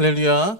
할렐루야.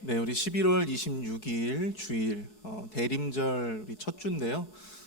네, 우리 11월 26일 주일 대림절 우리 첫 주인데요.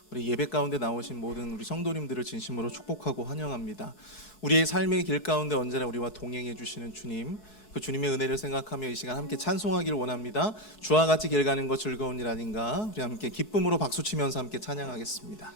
우리 예배 가운데 나오신 모든 우리 성도님들을 진심으로 축복하고 환영합니다. 우리의 삶의 길 가운데 언제나 우리와 동행해 주시는 주님, 그 주님의 은혜를 생각하며 이 시간 함께 찬송하기를 원합니다. 주와 같이 길 가는 것 즐거운 일 아닌가. 우리 함께 기쁨으로 박수치면서 함께 찬양하겠습니다.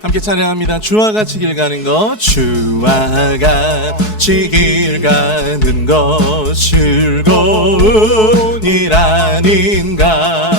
함께 찬양합니다. 주와 같이 길 가는 것, 주와 같이 길 가는 것 즐거운 일 아닌가.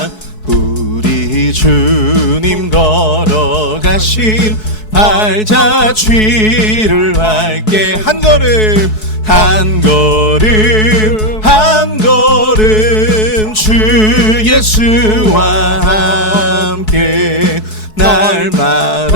우리 주님 걸어가신 발자취를 밟게 한 걸음 한 걸음 한 걸음 주 예수와 함께 날마다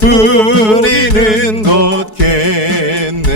우리는 걷겠네.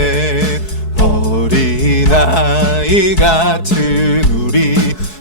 어린아이 같은 우리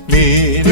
미련하고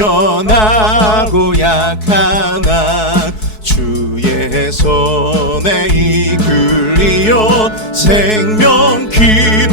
약하나 주의 손에 이끌리어 생명길로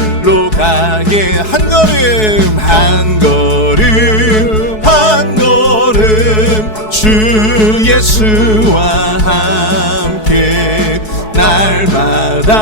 가게 한 걸음 한 걸음 한 걸음 주 예수와 함께 날마다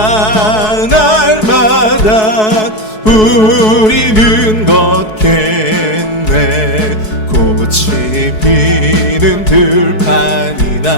우리는 걷겠네. 꽃이 피는 들판이나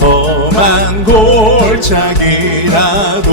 험한 골짜기라도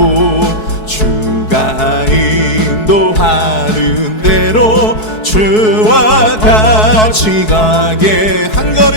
주가 인도하는 대로 주와 같이 가게 한 걸음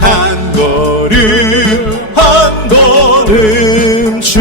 한 걸음 한 걸음 주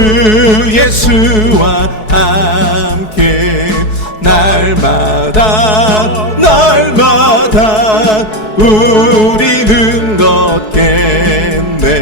예수와 함께 날마다 우리는 걷겠네.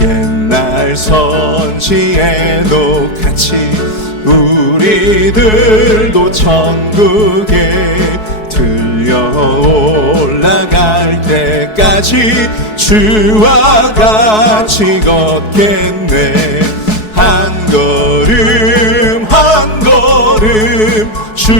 옛날 선지에도 같이 우리들도 천국에 들려 올라갈 때까지 주와 같이 걷겠네. 한 걸음 한 걸음 주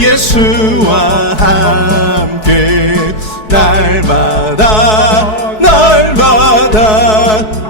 예수와 함께 날마다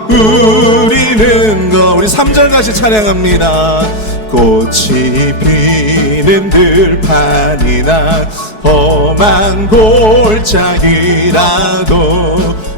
우리는 우리 3절 같이 찬양합니다. 꽃이 피는 들판이나 험한 골짜기라도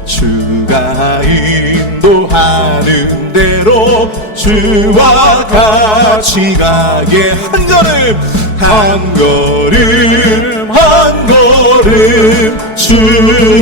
주가 인도하는 대로 주와 같이 가게 한 걸음 한 걸음 한 걸음 주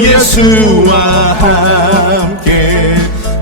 예수와 함께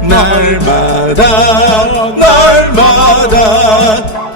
날마다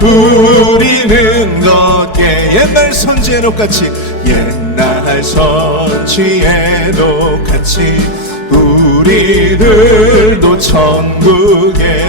우리는 걷게. 옛날 선지에도 같이 옛날 선지에도 같이 우리들도 천국에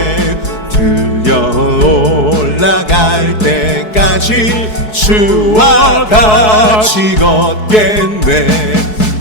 들려 올라갈 때까지 주와 같이 걷겠네.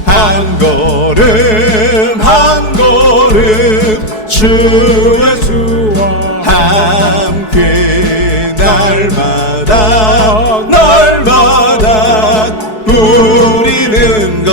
한 걸음 한 걸음 주 예수와 함께 날마다 우리는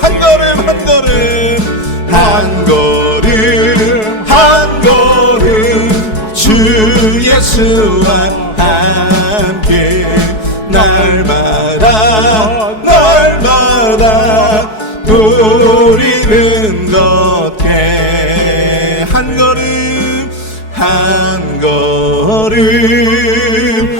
한 걸음 한 걸음 한 걸음 한 걸음 주 예수와 함께 날마다 우리는 걷게. 한 걸음 한 걸음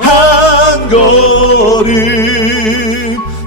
한 걸음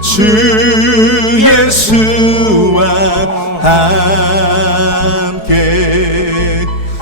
주 예수와 함께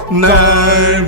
날마다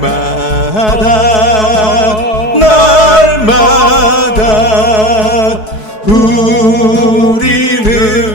우리는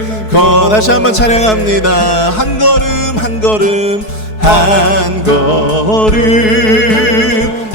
다시 한번 찬양합니다. 한 걸음 한 걸음 한 걸음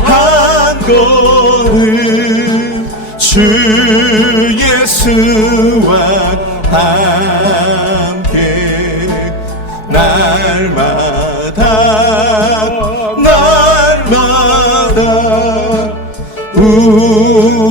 한 걸음 주 예수와 함께 날 날마다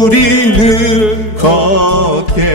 우리는 걷겠네.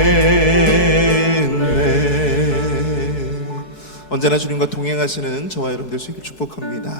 언제나 주님과 동행하시는 저와 여러분 될 수 있게 축복합니다.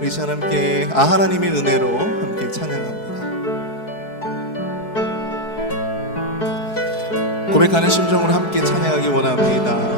우리 시간 함께 하나님의 은혜로 함께 찬양합니다. 고백하는 심정으로 함께 찬양하기 원합니다.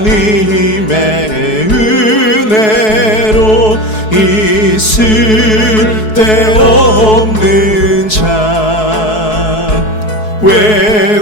하나님의 은혜로 있을 데 없는 자 왜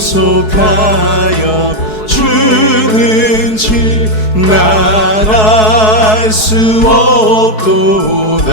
구속하여 주는지 난 알 수 없도다.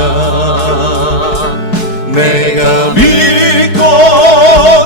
내가 믿고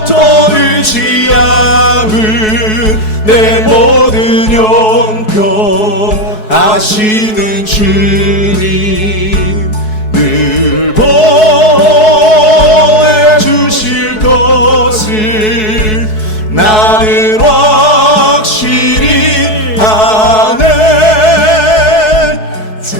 또 의지함은 내 모든 형편 아시는 주님 늘 보호해 주실 것을 나는 확실히 아네. 주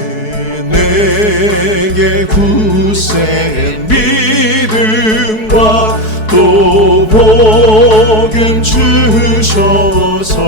내게 굳센 믿음과 또 복음 주셔서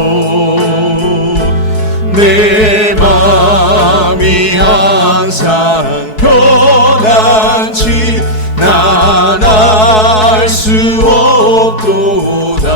내 맘이 항상 편한지 난 알 수 없도다.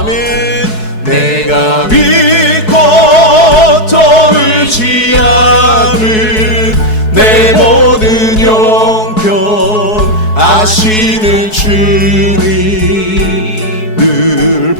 아멘. 내가 믿고 또 의지함은 내 모든 형편 아시는 주님 늘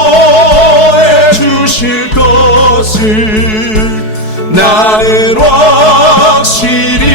보호해 주실 것을 나는 확실히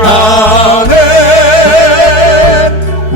아네.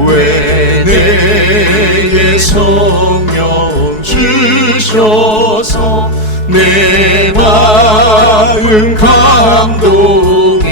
왜 내게 성령 주셔서 내 마음 감동해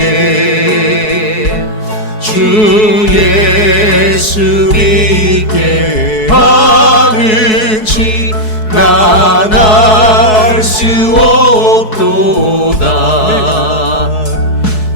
주 예수 믿게 하는지 난 알 수 없도다.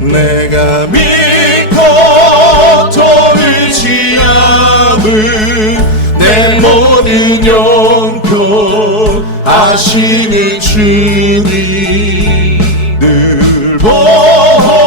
내가 믿고 또 의지함은 내 모든 형편 아시는 주님 늘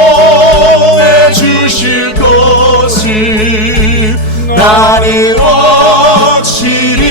보호해 주실 것을 나는 확실히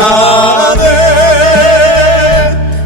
아네.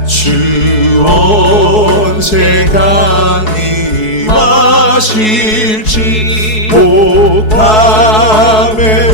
주 언제 강림하실지 복밤에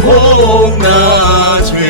복낮에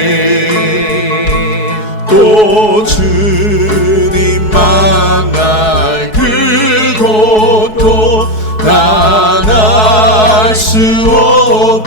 또 주님 만날 그곳도 난 알 수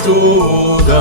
없도다.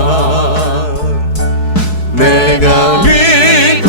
내가 믿고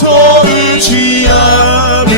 또 의지함은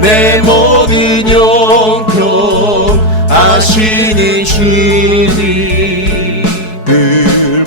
내 모든 형편 아시는 주님 늘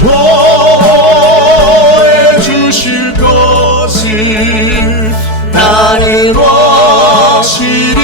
보호해 주실 것을 나는 확실히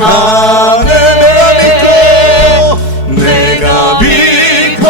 아네. 내가 믿고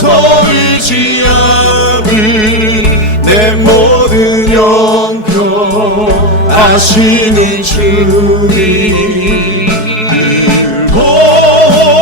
또 의지함은 내 모든 형편 아시는 주님 늘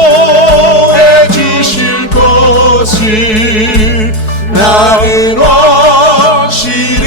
보호해 주실 것을 나는 확실히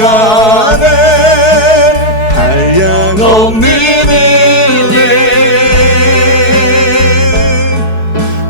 아네. 한량없는 은혜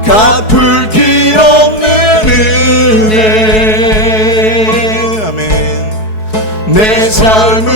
갚을 길 없는 은혜. 아멘. 내 삶을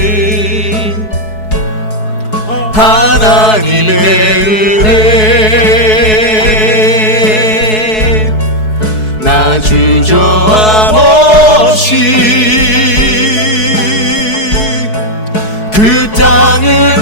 애워싸는 하나님의 은혜 나 주저함 없이 그 땅을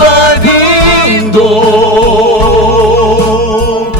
밟음도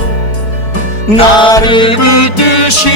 나를 붙드시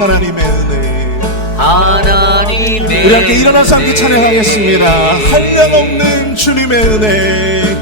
하나님의 은혜. 하나님의 우리 함께 일어나서 함께 찬양하겠습니다. 한량없는 주님의 은혜,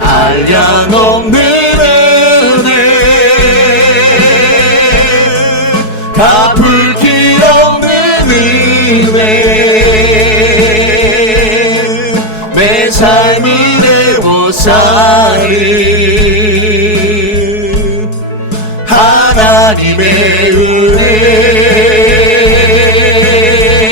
한량없는 은혜, 갚을 길 없는 은혜, 내 삶을 애워싸는 하나님의 은혜,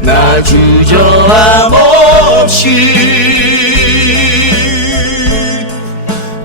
나 주저함 없이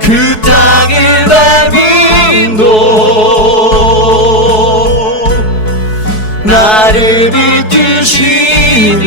그 땅을 밟음도 나를 붙드시는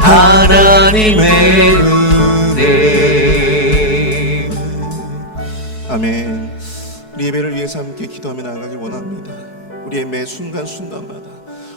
하나님의 은혜. 아멘. 우리 예배를 위해서 함께 기도하며 나아가길 원합니다. 우리의 매 순간순간마다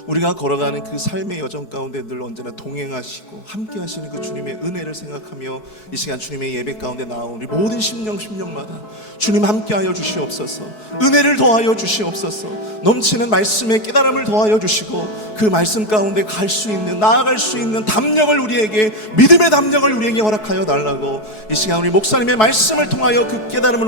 우리가 걸어가는 그 삶의 여정 가운데 늘 언제나 동행하시고 함께 하시는 그 주님의 은혜를 생각하며 이 시간 주님의 예배 가운데 나온 우리 모든 심령마다 주님 함께하여 주시옵소서. 은혜를 더하여 주시옵소서. 넘치는 말씀의 깨달음을 더하여 주시고 그 말씀 가운데 갈 수 있는, 나아갈 수 있는 담력을 우리에게, 믿음의 담력을 우리에게 허락하여 달라고 이 시간 우리 목사님의 말씀을 통하여 그 깨달음을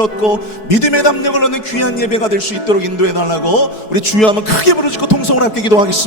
얻고 믿음의 담력을 얻는 귀한 예배가 될 수 있도록 인도해 달라고 우리 주여 한번 크게 부르짖고 통성으로 함께 기도하겠습니다.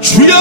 주여!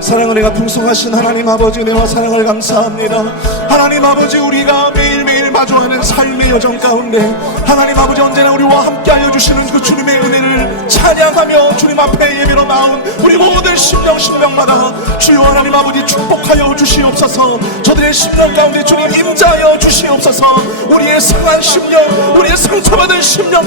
사랑을 내가 풍성하신 하나님 아버지, 은혜와 사랑을 감사합니다. 하나님 아버지, 우리가 매일매일 마주하는 삶의 여정 가운데 하나님 아버지 언제나 우리와 함께하여 주시는 그 주님의 은혜를 찬양하며 주님 앞에 예배로 나온 우리 모든 심령마다 주여 하나님 아버지 축복하여 주시옵소서. 저들의 심령 가운데 주님 임자하여 주시옵소서. 우리의 상한 심령, 우리의 상처받은 심령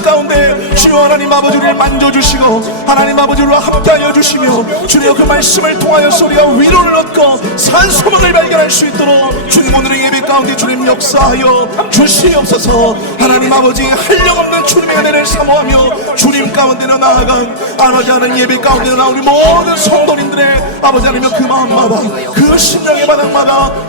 가운데 주여 하나님 아버지 우리를 만져주시고 하나님 아버지 우리와 함께하여 주시며 주여 그 말씀을 통하여서 우리가 위로를 얻고 산소망을 발견할 수 있도록 주님 오늘의 예배 가운데 주님 역사하여 주시옵소서. 하나님 아버지 한량없는 주님의 은혜를 사모하며 주님 가운데로 나아간 아버지 하는 예배 가운데로 나온 우리 모든 성도님들의 아버지 하나님 그 마음마다 그 심령의 바닥마다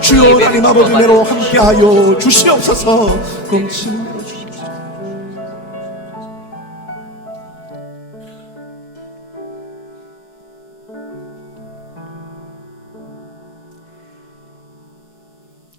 주여 하나님 아버지 은혜로 함께하여 주시옵소서. 넘치는 대로 주십시오.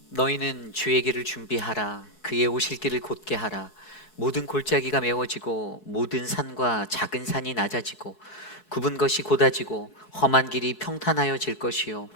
너희는 주의 길을 준비하라. 그의 오실 길을 곧게 하라. 모든 골짜기가 메워지고 모든 산과 작은 산이 낮아지고 굽은 것이 곧아지고 험한 길이 평탄하여질 것이요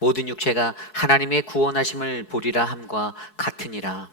모든 육체가 하나님의 구원하심을 보리라 함과 같으니라.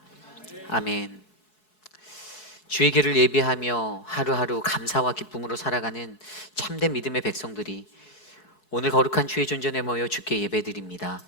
아멘. 주의 길을 예비하며 하루하루 감사와 기쁨으로 살아가는 참된 믿음의 백성들이 오늘 거룩한 주의 존전에 모여 주께 예배드립니다.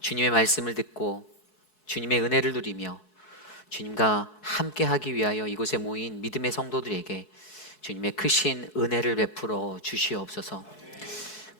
주님의 말씀을 듣고 주님의 은혜를 누리며 주님과 함께하기 위하여 이곳에 모인 믿음의 성도들에게 주님의 크신 은혜를 베풀어 주시옵소서.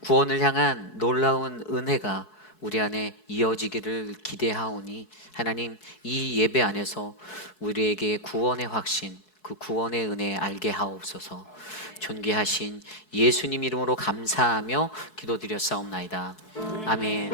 구원을 향한 놀라운 은혜가 우리 안에 이어지기를 기대하오니 하나님 이 예배 안에서 우리에게 구원의 확신, 그 구원의 은혜 알게 하옵소서. 존귀하신 예수님 이름으로 감사하며 기도드렸사옵나이다. 아멘.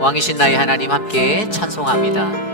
왕이신 나의 하나님 함께 찬송합니다.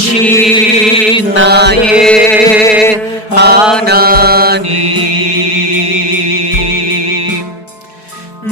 왕이신 나의 하나님,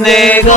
내가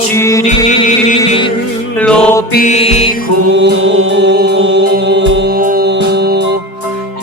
주를 높이고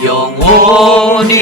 영원히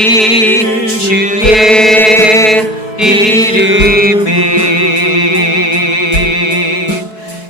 주의 이름을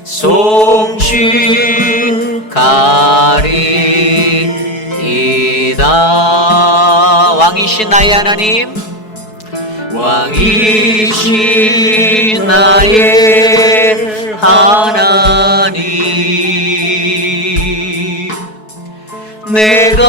송축하리이다. 왕이신 나의 하나님, 왕이신 나의 하나님, 내가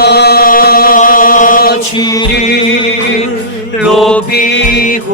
주를 높이고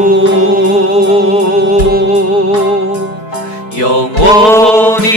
영원히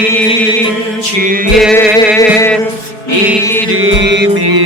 주의 이름을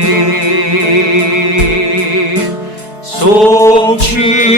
송축하리이다.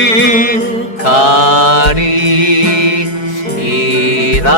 믿습니다.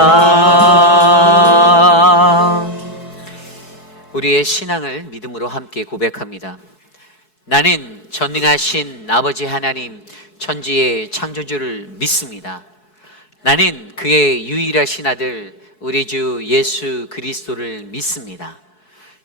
우리의 신앙을 믿음으로 함께 고백합니다. 나는 전능하신 아버지 하나님 천지의 창조주를 믿습니다. 나는 그의 유일하신 아들 우리 주 예수 그리스도를 믿습니다.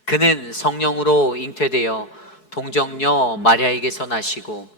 그는 성령으로 잉태되어 동정녀 마리아에게서 나시고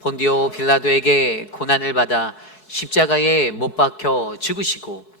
본디오 빌라도에게 고난을 받아 십자가에 못 박혀 죽으시고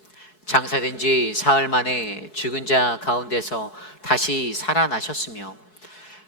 장사된 지 사흘 만에 죽은 자 가운데서 다시 살아나셨으며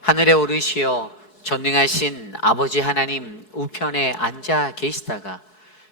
하늘에 오르시어 전능하신 아버지 하나님 우편에 앉아 계시다가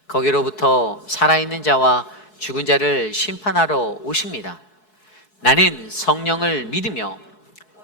거기로부터 살아있는 자와 죽은 자를 심판하러 오십니다. 나는 성령을 믿으며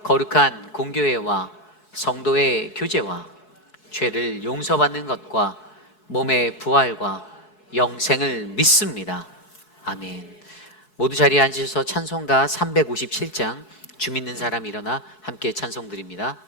거룩한 공교회와 성도의 교제와 죄를 용서받는 것과 몸의 부활과 영생을 믿습니다. 아멘. 모두 자리에 앉으셔서 찬송가 357장 주 믿는 사람 일어나 함께 찬송 드립니다.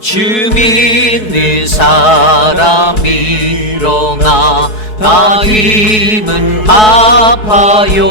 주 믿는 사람 일어나 나 힘은 아파요.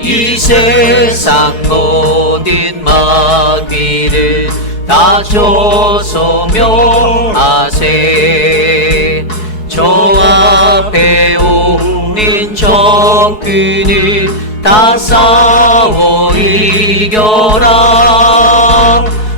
이 세상 모든 마귀를 다 져서 멸하세. 저 앞에 오는 적군을 다 싸워 이겨라.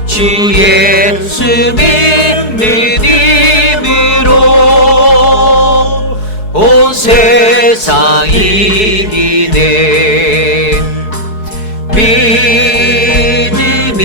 주 예수 믿는 힘으로 온 세상 이기네. 믿음이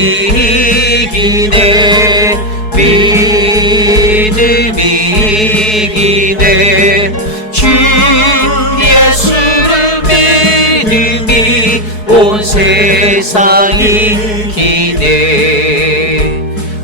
이기네. 믿음이 이기네. 주 예수를 믿음이 온 세상 이기네.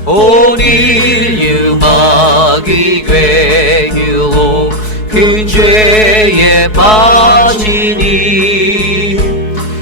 온 인류 마귀 괴유로 큰 죄에 빠지니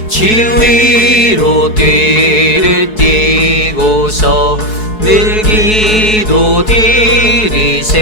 진리로 띠를 띠고서 늘 기도 드리세.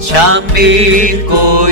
참 믿고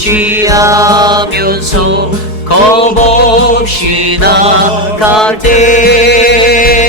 의지하면서 겁없이 나갈 때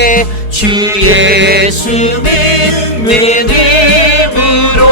주 예수 믿는 힘으로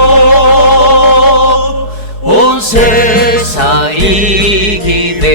온 세상 이기네.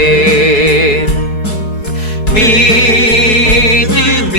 믿음이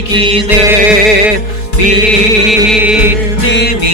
이기네. 믿음이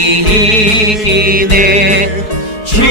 이기네. 주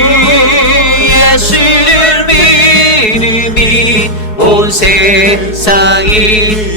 예수를 믿음이 온 세상 이기네.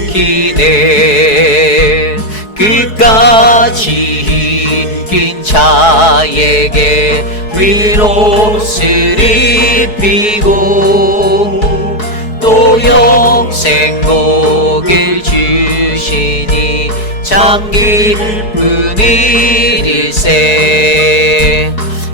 끝까지 이긴 자에게 위로를 입히고 또 영생 복을 주시니 참 기쁜 일일세.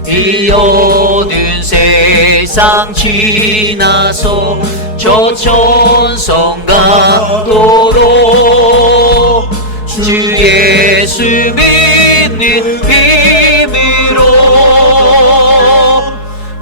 이 어두운 세상 지나서 저 천성 가도록 주 예수 믿는 힘으로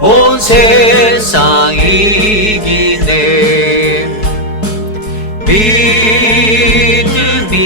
온 세상 이기네. 믿음이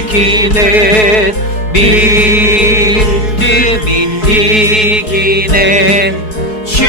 이기네. 믿음이 이기네. 주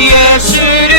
예수를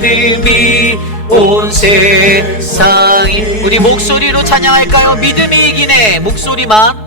믿음이 온 세상이. 우리 목소리로 찬양할까요? 믿음이 이기네. 목소리만.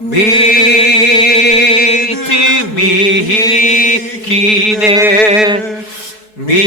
믿음이 이기네. 믿음이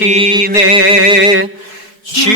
이기네. 주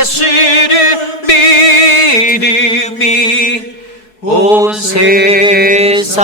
예수를 믿음이 온 세상이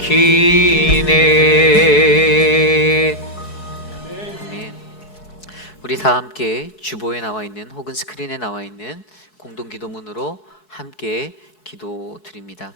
기네. 우리 다 함께 주보에 나와 있는 혹은 스크린에 나와 있는 공동기도문으로 함께 기도드립니다.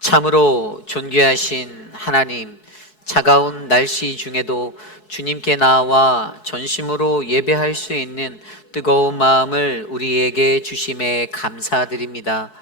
참으로 존귀하신 하나님, 차가운 날씨 중에도 주님께 나와 전심으로 예배할 수 있는 뜨거운 마음을 우리에게 주심에 감사드립니다.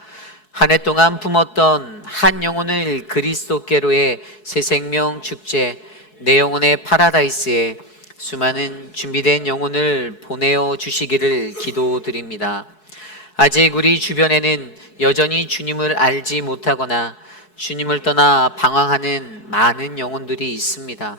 한 해 동안 품었던 한 영혼을 그리스도께로의 새 생명 축제, 내 영혼의 파라다이스에 수많은 준비된 영혼을 보내어 주시기를 기도드립니다. 아직 우리 주변에는 여전히 주님을 알지 못하거나 주님을 떠나 방황하는 많은 영혼들이 있습니다.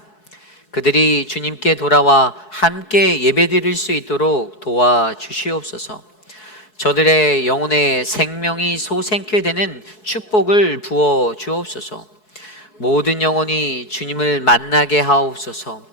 그들이 주님께 돌아와 함께 예배드릴 수 있도록 도와주시옵소서. 저들의 영혼에 생명이 솟생케 되는 축복을 부어 주옵소서. 모든 영혼이 주님을 만나게 하옵소서.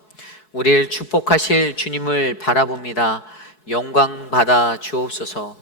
우리를 축복하실 주님을 바라봅니다. 영광 받아 주옵소서.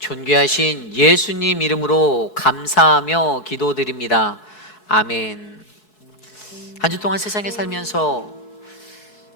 존귀하신 예수님 이름으로 감사하며 기도드립니다. 아멘. 한 주 동안 세상에 살면서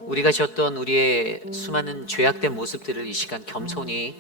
우리가 지었던 우리의 수많은 죄악된 모습들을 이 시간 겸손히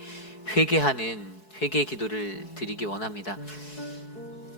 회개하는 회개의 기도를 드리기 원합니다.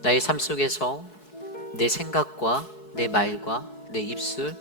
나의 삶 속에서 내 생각과 내 말과 내 입술,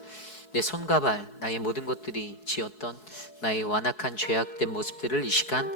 내 손과 발, 나의 모든 것들이 지었던 나의 완악한 죄악된 모습들을 이 시간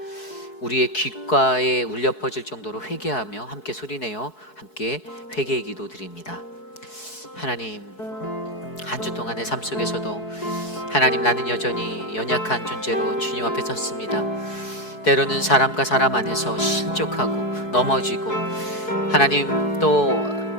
우리의 귓가에 울려 퍼질 정도로 회개하며 함께 소리내어 함께 회개의 기도 드립니다. 하나님, 한 주 동안 내 삶 속에서도 하나님, 나는 여전히 연약한 존재로 주님 앞에 섰습니다. 때로는 사람과 사람 안에서 실족하고 넘어지고, 하나님, 또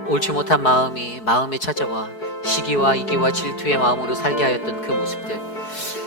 옳지 못한 마음에 찾아와 시기와 이기와 질투의 마음으로 살게 하였던 그 모습들,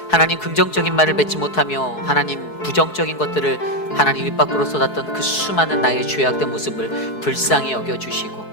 하나님, 긍정적인 말을 맺지 못하며 하나님, 부정적인 것들을 하나님 입 밖으로 쏟았던 그 수많은 나의 죄악된 모습을 불쌍히 여겨주시고,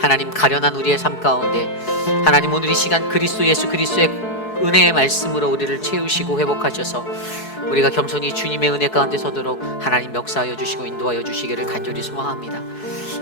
하나님, 가련한 우리의 삶 가운데 하나님, 오늘 이 시간 그리스도 예수 그리스도의 은혜의 말씀으로 우리를 채우시고 회복하셔서 우리가 겸손히 주님의 은혜 가운데 서도록 하나님 역사하여 주시고 인도하여 주시기를 간절히 소망합니다.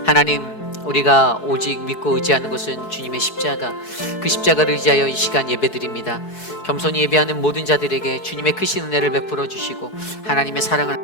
하나님, 우리가 오직 믿고 의지하는 것은 주님의 십자가, 그 십자가를 의지하여 이 시간 예배드립니다. 겸손히 예배하는 모든 자들에게 주님의 크신 은혜를 베풀어 주시고 하나님의 사랑을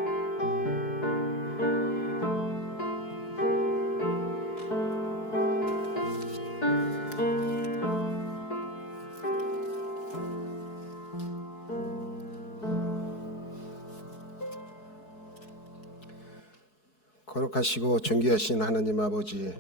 거룩하시고 존귀하신 하나님 아버지,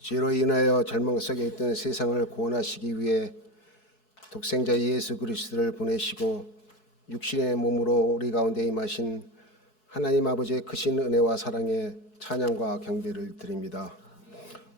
죄로 인하여 절망 속에 있던 세상을 구원하시기 위해 독생자 예수 그리스도를 보내시고 육신의 몸으로 우리 가운데 임하신 하나님 아버지의 크신 은혜와 사랑에 찬양과 경배를 드립니다.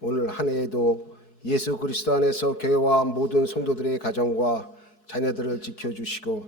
오늘 한 해에도 예수 그리스도 안에서 교회와 모든 성도들의 가정과 자녀들을 지켜주시고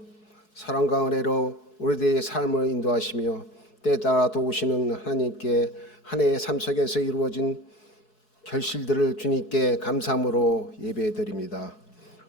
사랑과 은혜로 우리들의 삶을 인도하시며 때에 따라 도우시는 하나님께 한 해의 삶 속에서 이루어진 결실들을 주님께 감사함으로 예배드립니다.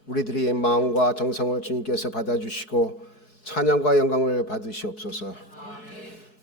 우리들의 마음과 정성을 주님께서 받아주시고 찬양과 영광을 받으시옵소서.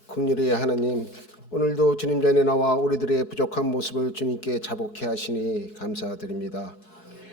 긍휼의 하나님, 오늘도 주님 전에 나와 우리들의 부족한 모습을 주님께 자복해 하시니 감사드립니다.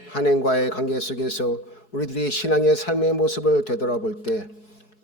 하나님과의 관계 속에서 우리들이 신앙의 삶의 모습을 되돌아볼 때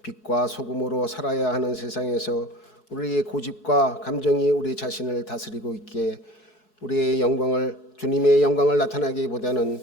빛과 소금으로 살아야 하는 세상에서 우리의 고집과 감정이 우리 자신을 다스리고 있기에 우리의 영광을, 주님의 영광을 나타나기보다는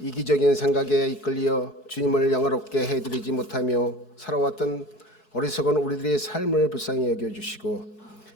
이기적인 생각에 이끌려 주님을 영화롭게 해드리지 못하며 살아왔던 어리석은 우리들의 삶을 불쌍히 여겨주시고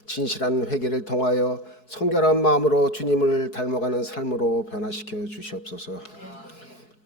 진실한 회개를 통하여 성결한 마음으로 주님을 닮아가는 삶으로 변화시켜 주시옵소서.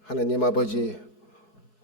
하나님 아버지,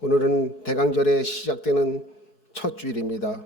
오늘은 대강절에 시작되는 첫 주일입니다.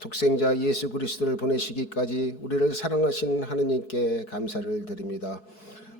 독생자 예수 그리스도를 보내시기까지 우리를 사랑하신 하느님께 감사를 드립니다.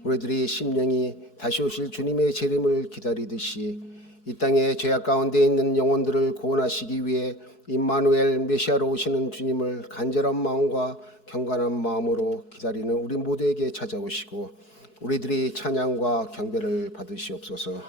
우리들이 심령이 다시 오실 주님의 재림을 기다리듯이 이 땅의 죄악 가운데 있는 영혼들을 구원하시기 위해 임마누엘 메시아로 오시는 주님을 간절한 마음과 경건한 마음으로 기다리는 우리 모두에게 찾아오시고 우리들이 찬양과 경배를 받으시옵소서.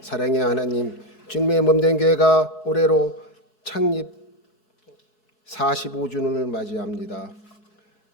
사랑의 하나님, 주님의 몸된 교회가 올해로 창립 45주년을 맞이합니다.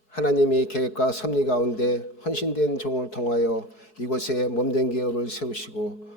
하나님이 계획과 섭리 가운데 헌신된 종을 통하여 이곳에 몸된 교회를 세우시고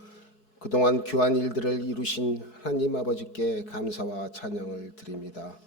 그동안 귀한 일들을 이루신 하나님 아버지께 감사와 찬양을 드립니다.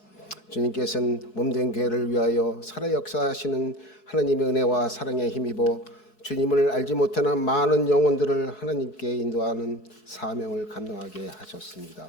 주님께서는 몸된 교회를 위하여 살아 역사하시는 하나님의 은혜와 사랑에 힘입어 주님을 알지 못하는 많은 영혼들을 하나님께 인도하는 사명을 감당하게 하셨습니다.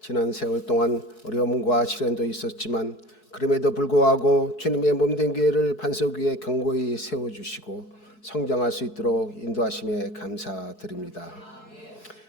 지난 세월 동안 어려움과 시련도 있었지만 그럼에도 불구하고 주님의 몸된 교회를 반석 위에 견고히 세워주시고 성장할 수 있도록 인도하심에 감사드립니다.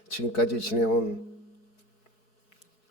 지금까지 지내온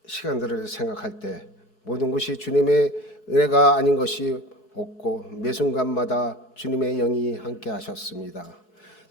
시간들을 생각할 때 모든 것이 주님의 은혜가 아닌 것이 없고 매 순간마다 주님의 영이 함께 하셨습니다.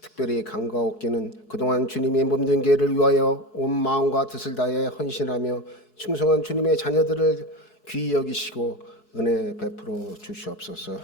특별히 강과 옥기는 그동안 주님의 몸된 교회를 위하여 온 마음과 뜻을 다해 헌신하며 충성한 주님의 자녀들을 귀히 여기시고 은혜 베풀어 주시옵소서.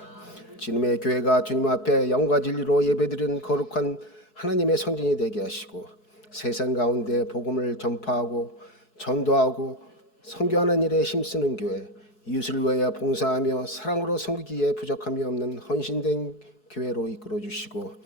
주님의 교회가 주님 앞에 영과 진리로 예배드리는 거룩한 하나님의 성전이 되게 하시고 세상 가운데 복음을 전파하고 전도하고 선교하는 일에 힘쓰는 교회, 이웃을 위하여 봉사하며 사랑으로 섬기기에 부족함이 없는 헌신된 교회로 이끌어 주시고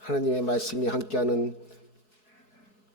하나님의 말씀이 함께하는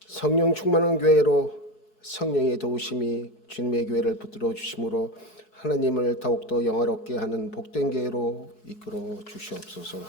성령 충만한 교회로 성령의 도우심이 주님의 교회를 붙들어 주심으로 하나님을 더욱더 영화롭게 하는 복된 교회로 이끌어 주시옵소서.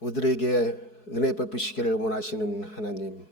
우리들에게 은혜 베푸시기를 원하시는 하나님,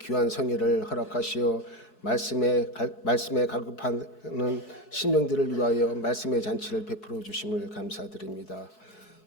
귀한 성회를 허락하시어 말씀에 갈급하는 신령들을 위하여 말씀의 잔치를 베풀어 주심을 감사드립니다.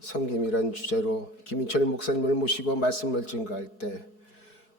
섬김이란 주제로 김인철 목사님을 모시고 말씀을 증거할 때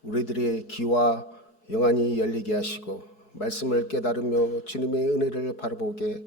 우리들의 귀와 영안이 열리게 하시고 말씀을 깨달으며 주님의 은혜를 바라보게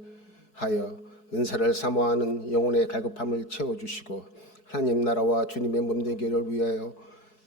하여 은사를 사모하는 영혼의 갈급함을 채워주시고 하나님 나라와 주님의 몸된 교회를 위하여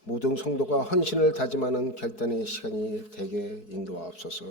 모든 성도가 헌신을 다짐하는 결단의 시간이 되게 인도하옵소서.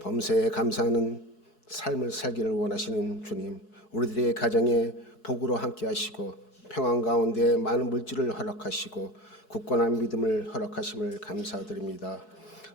범사에 감사하는 삶을 살기를 원하시는 주님, 우리들의 가정에 복으로 함께 하시고 평안 가운데 많은 물질을 허락하시고 굳건한 믿음을 허락하심을 감사드립니다.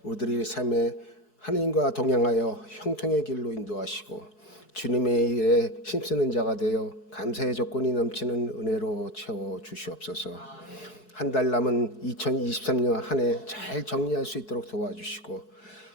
우리들의 삶에 하나님과 동행하여 형통의 길로 인도하시고 주님의 일에 힘쓰는 자가 되어 감사의 조건이 넘치는 은혜로 채워 주시옵소서. 한 달 남은 2023년 한 해 잘 정리할 수 있도록 도와주시고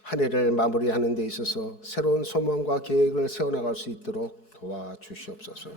한 해를 마무리하는 데 있어서 새로운 소망과 계획을 세워나갈 수 있도록 도와주시옵소서.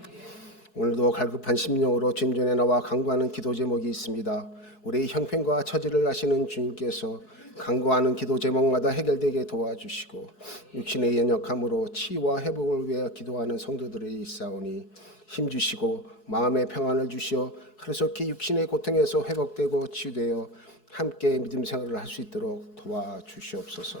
오늘도 갈급한 심령으로 주님 전에 나와 간구하는 기도 제목이 있습니다. 우리의 형편과 처지를 아시는 주님께서 간구하는 기도 제목마다 해결되게 도와주시고 육신의 연약함으로 치유와 회복을 위해 기도하는 성도들이 있사오니 힘주시고 마음의 평안을 주시어 하루속히 육신의 고통에서 회복되고 치유되어 함께 믿음 생활을 할 수 있도록 도와주시옵소서.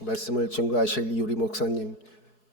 말씀을 증거하실 이우리 목사님,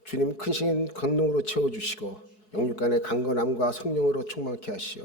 주님 크신 권능으로 채워주시고 영육간의 강건함과 성령으로 충만케 하시어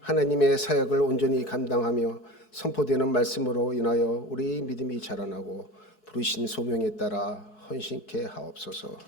하나님의 사역을 온전히 감당하며 선포되는 말씀으로 인하여 우리 믿음이 자라나고 부르신 소명에 따라 헌신케 하옵소서.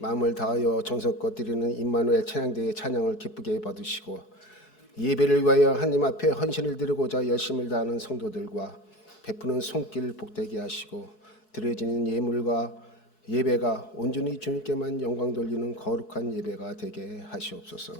마음을 다하여 정성껏 드리는 임마누엘 찬양대의 찬양을 기쁘게 받으시고 예배를 위하여 하나님 앞에 헌신을 드리고자 열심을 다하는 성도들과 베푸는 손길 복되게 하시고 드려지는 예물과 예배가 온전히 주님께만 영광 돌리는 거룩한 예배가 되게 하시옵소서.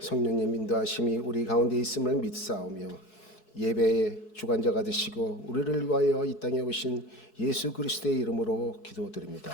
성령님 인도하심이 우리 가운데 있음을 믿사오며 예배의 주관자가 되시고 우리를 위하여 이 땅에 오신 예수 그리스도의 이름으로 기도드립니다.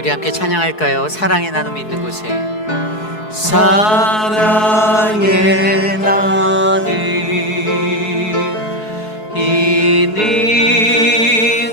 우리 함께 찬양할까요? 사랑의 나눔 있는 곳에. 사랑의 나눔 있는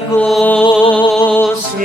곳에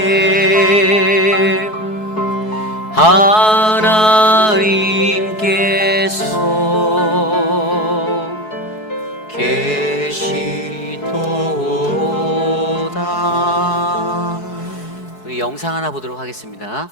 하나님께서 계시도다. 우리 영상 하나 보도록 하겠습니다.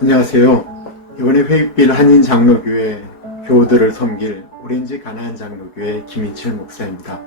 안녕하세요. 이번에 회익빌 한인장로교회 교우들을 섬길 오렌지 가나안 장로교회 김인철 목사입니다.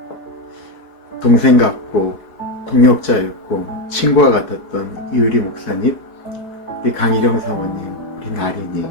동생 같고 동역자였고 친구와 같았던 이유리 목사님, 우리 강일영 사모님, 우리 나린이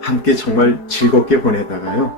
함께 정말 즐겁게 보내다가요,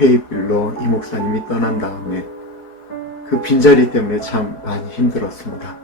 회익빌로 이 목사님이 떠난 다음에 그 빈자리 때문에 참 많이 힘들었습니다.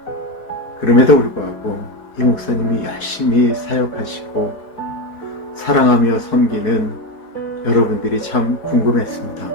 그럼에도 불구하고 이 목사님이 열심히 사역하시고 사랑하며 섬기는 여러분들이 참 궁금했습니다.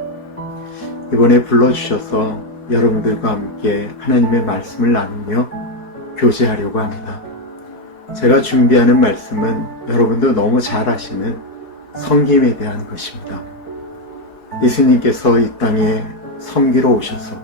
이번에 불러주셔서 여러분들과 함께 하나님의 말씀을 나누며 교제하려고 합니다. 제가 준비하는 말씀은 여러분도 너무 잘 아시는 섬김에 대한 것입니다. 예수님께서 이 땅에 섬기러 오셔서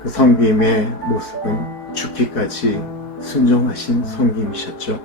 그 섬김의 모습은 죽기까지 순종하신 섬김이셨죠.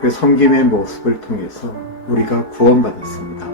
그 섬김의 모습을 통해서 우리가 구원받았습니다.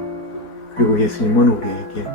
그리고 예수님은 우리에게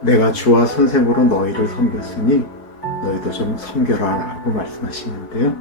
내가 주와 선생으로 너희를 섬겼으니 너희도 좀 섬겨라 라고 말씀하시는데요.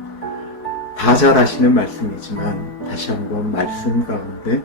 다 잘 아시는 말씀이지만 다시 한번 말씀 가운데,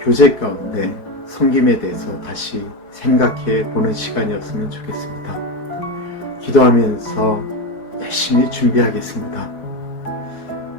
교제 가운데 섬김에 대해서 다시 생각해 보는 시간이었으면 좋겠습니다. 기도하면서 열심히 준비하겠습니다.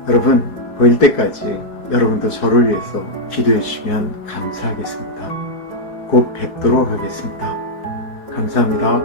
여러분, 보일 때까지 여러분도 저를 위해서 기도해 주시면 감사하겠습니다. 곧 뵙도록 하겠습니다. 감사합니다.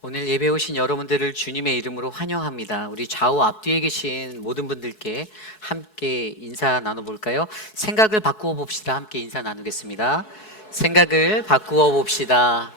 오늘 예배 오신 여러분들을 주님의 이름으로 환영합니다. 우리 좌우 앞뒤에 계신 모든 분들께 함께 인사 나눠볼까요? 생각을 바꾸어 봅시다. 함께 인사 나누겠습니다. 생각을 바꾸어 봅시다.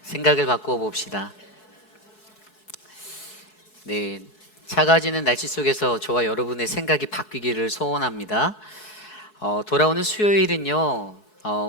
생각을 바꾸어 봅시다. 네, 차가워지는 날씨 속에서 저와 여러분의 생각이 바뀌기를 소원합니다. 돌아오는 수요일은요,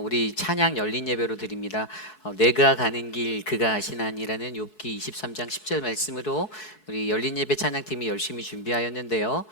우리 찬양 열린 예배로 드립니다. 내가 가는 길 그가 아시나니라는 욥기 23장 10절 말씀으로 우리 열린 예배 찬양팀이 열심히 준비하였는데요.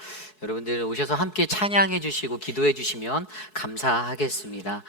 여러분들 오셔서 함께 찬양해 주시고 기도해 주시면 감사하겠습니다.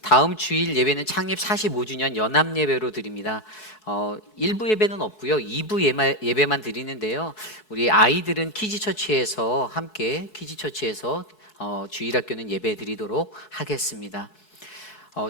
다음 주일 예배는 창립 45주년 연합 예배로 드립니다. 1부 예배는 없고요. 2부 예배만 드리는데요. 우리 아이들은 키즈처치에서 함께 키즈처치에서 주일학교는 예배 드리도록 하겠습니다.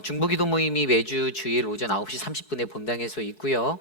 중보기도 모임이 매주 주일 오전 9시 30분에 본당에서 있고요.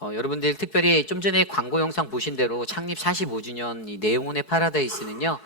여러분들 특별히 좀 전에 광고 영상 보신 대로 창립 45주년 이 내용운의 파라다이스는요.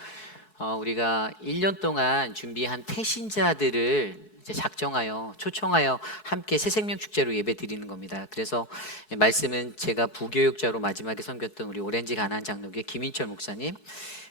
우리가 1년 동안 준비한 태신자들을 이제 작정하여 초청하여 함께 새생명 축제로 예배 드리는 겁니다. 그래서 말씀은 제가 부교육자로 마지막에 섬겼던 우리 오렌지 가나안 장로교회 김인철 목사님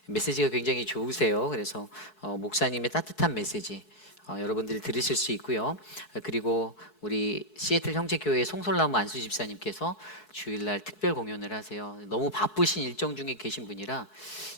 메시지가 굉장히 좋으세요. 그래서 목사님의 따뜻한 메시지 여러분들이 들으실 수 있고요. 그리고 우리 시애틀 형제교회 송솔나무 안수 집사님께서 주일날 특별 공연을 하세요. 너무 바쁘신 일정 중에 계신 분이라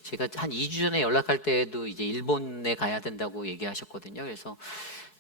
제가 한 2주 전에 연락할 때에도 이제 일본에 가야 된다고 얘기하셨거든요. 그래서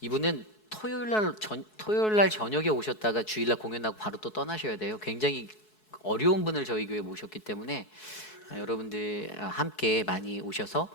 이분은 토요일날 저녁에 오셨다가 주일날 공연하고 바로 또 떠나셔야 돼요. 굉장히 어려운 분을 저희 교회에 모셨기 때문에 여러분들 함께 많이 오셔서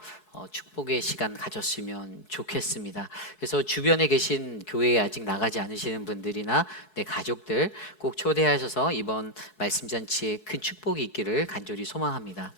축복의 시간 가졌으면 좋겠습니다. 그래서 주변에 계신 교회에 아직 나가지 않으시는 분들이나 내 가족들 꼭 초대하셔서 이번 말씀잔치에 큰 축복이 있기를 간절히 소망합니다.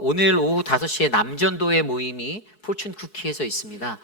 오늘 오후 5시에 남전도회 모임이 포춘 쿠키에서 있습니다.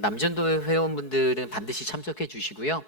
남전도 회원분들은 반드시 참석해 주시고요.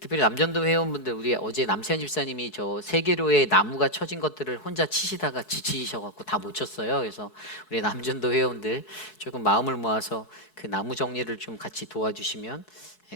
특별히 남전도 회원분들, 우리 어제 남세현 집사님이 저 세계로의 나무가 쳐진 것들을 혼자 치시다가 지치셔갖고 다 못 쳤어요. 그래서 우리 남전도 회원들 조금 마음을 모아서 그 나무 정리를 좀 같이 도와주시면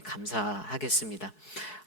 감사하겠습니다.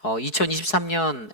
2023년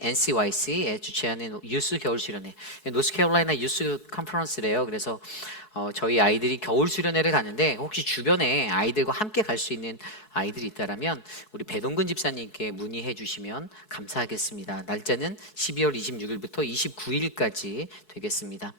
NCYC에 주최하는 유스 겨울 수련회, 노스캐롤라이나 유스 컨퍼런스래요. 그래서 저희 아이들이 겨울 수련회를 가는데 혹시 주변에 아이들과 함께 갈 수 있는 아이들이 있다라면 우리 배동근 집사님께 문의해 주시면 감사하겠습니다. 날짜는 12월 26일부터 29일까지 되겠습니다.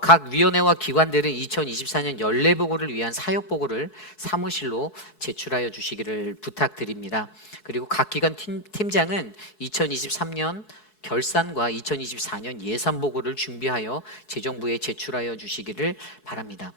각 위원회와 기관들은 2024년 연례보고를 위한 사역보고를 사무실로 제출하여 주시기를 부탁드립니다. 그리고 각 기관 팀장은 2023년 결산과 2024년 예산보고를 준비하여 재정부에 제출하여 주시기를 바랍니다.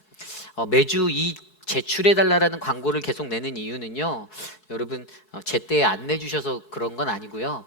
매주 이 제출해달라는 광고를 계속 내는 이유는요, 여러분 제때 안 내주셔서 그런 건 아니고요.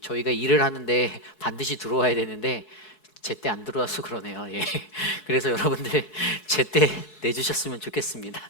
저희가 일을 하는데 반드시 들어와야 되는데 제때 안 들어와서 그러네요. 그래서 여러분들 제때 내주셨으면 좋겠습니다.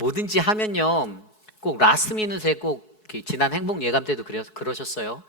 뭐든지 하면요, 꼭 라스트 미닛에 꼭 지난 행복 예감 때도 그러셨어요.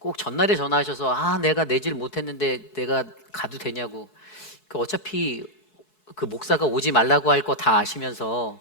꼭 전날에 전화하셔서 내가 내질 못했는데 내가 가도 되냐고. 어차피 그 목사가 오지 말라고 할 거 다 아시면서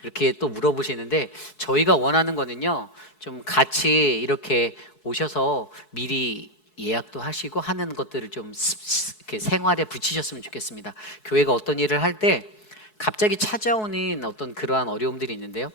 그렇게 또 물어보시는데 저희가 원하는 거는요, 좀 같이 이렇게 오셔서 미리 예약도 하시고 하는 것들을 좀 이렇게 생활에 붙이셨으면 좋겠습니다. 교회가 어떤 일을 할 때 갑자기 찾아오는 어떤 그러한 어려움들이 있는데요.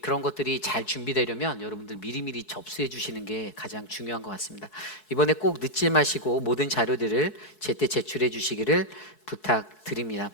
그런 것들이 잘 준비되려면 여러분들 미리미리 접수해 주시는 게 가장 중요한 것 같습니다. 이번에 꼭 늦지 마시고 모든 자료들을 제때 제출해 주시기를 부탁드립니다.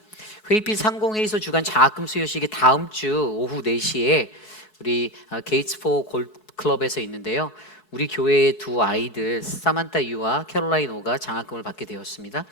회의비 상공회의소 주간 장학금 수여식이 다음 주 오후 4시에 우리 게이츠포 골클럽에서 있는데요. 우리 교회의 두 아이들 사만타 유와 캐롤라인 오가 장학금을 받게 되었습니다.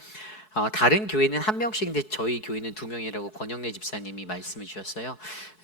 다른 교회는 한 명씩인데 저희 교회는 2명이라고 권영래 집사님이 말씀해 주셨어요.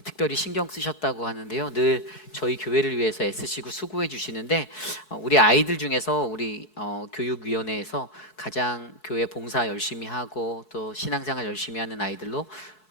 특별히 신경 쓰셨다고 하는데요. 늘 저희 교회를 위해서 애쓰시고 수고해 주시는데 우리 아이들 중에서 우리 교육위원회에서 가장 교회 봉사 열심히 하고 또 신앙생활 열심히 하는 아이들로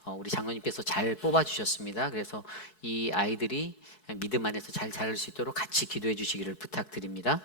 우리 장로님께서 잘 뽑아주셨습니다. 그래서 이 아이들이 믿음 안에서 잘 자랄 수 있도록 같이 기도해 주시기를 부탁드립니다.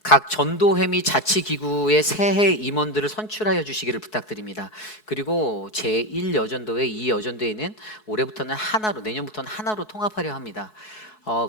각 전도회 및 자치기구의 새해 임원들을 선출하여 주시기를 부탁드립니다. 그리고 제1여전도회, 2여전도회는 올해부터는 하나로, 내년부터는 하나로 통합하려 합니다.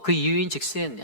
그 이유인 즉슨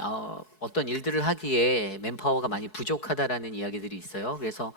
어떤 일들을 하기에 맨파워가 많이 부족하다라는 이야기들이 있어요. 그래서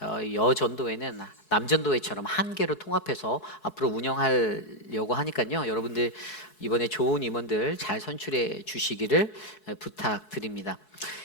여전도회는 남전도회처럼 한 개로 통합해서 앞으로 운영하려고 하니까요. 여러분들 이번에 좋은 임원들 잘 선출해 주시기를 부탁드립니다.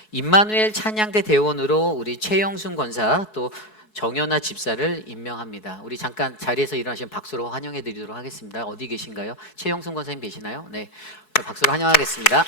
임마누엘 찬양대 대원으로 우리 최영순 권사 또 정연아 집사를 임명합니다. 우리 잠깐 자리에서 일어나시면 박수로 환영해 드리도록 하겠습니다. 어디 계신가요? 최영순 권사님 계시나요? 네, 박수로 환영하겠습니다.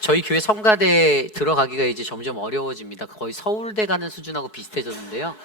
저희 교회 성가대 들어가기가 이제 점점 어려워집니다. 거의 서울대 가는 수준하고 비슷해졌는데요.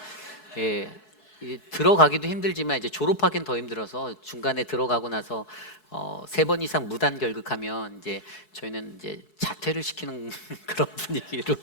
들어가기도 힘들지만 이제 졸업하기는 더 힘들어서 중간에 들어가고 나서 3번 이상 무단 결극하면 이제 저희는 이제 자퇴를 시키는 그런 분위기로,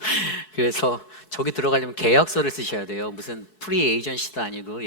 그래서 저기 들어가려면 계약서를 쓰셔야 돼요. 무슨 프리 에이전시도 아니고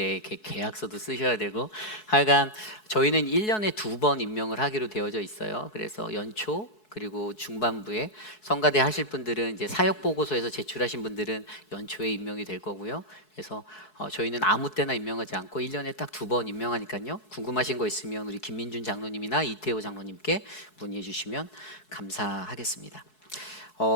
계약서도 쓰셔야 되고, 하여간 저희는 1년에 2번 임명을 하기로 되어져 있어요. 그래서 연초 그리고 중반부에 성가대 하실 분들은 이제 사역 보고서에서 제출하신 분들은 연초에 임명이 될 거고요. 그래서 저희는 아무 때나 임명하지 않고 1년에 딱 2번 임명하니까요. 궁금하신 거 있으면 우리 김민준 장로님이나 이태호 장로님께 문의해 주시면 감사하겠습니다.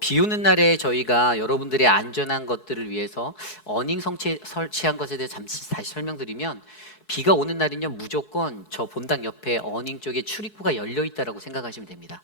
비 오는 날에 저희가 여러분들의 안전한 것들을 위해서 어닝 설치한 것에 대해 잠시 다시 설명드리면, 비가 오는 날은요 무조건 저 본당 옆에 어닝 쪽에 출입구가 열려 있다라고 생각하시면 됩니다.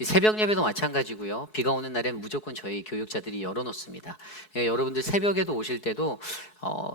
이 새벽 예배도 마찬가지고요. 비가 오는 날에는 무조건 저희 교육자들이 열어놓습니다. 여러분들 새벽에도 오실 때도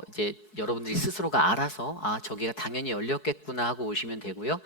이제 여러분들이 스스로가 알아서 저기가 당연히 열렸겠구나 하고 오시면 되고요.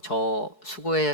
저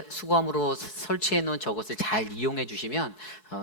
수고함으로 설치해 놓은 저것을 잘 이용해 주시면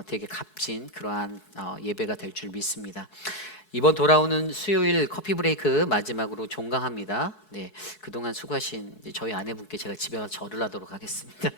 되게 값진 그러한 예배가 될 줄 믿습니다. 이번 돌아오는 수요일 커피 브레이크 마지막으로 종강합니다. 네, 그동안 수고하신 저희 아내분께 제가 집에 가서 절을 하도록 하겠습니다.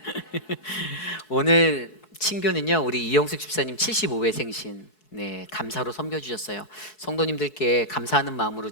오늘 친교는요, 우리 이영숙 집사님 75회 생신, 네, 감사로 섬겨주셨어요. 성도님들께 감사하는 마음으로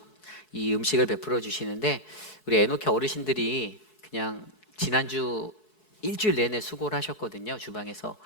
이 음식을 베풀어 주시는데, 우리 에노키 어르신들이 그냥 지난주 일주일 내내 수고를 하셨거든요, 주방에서.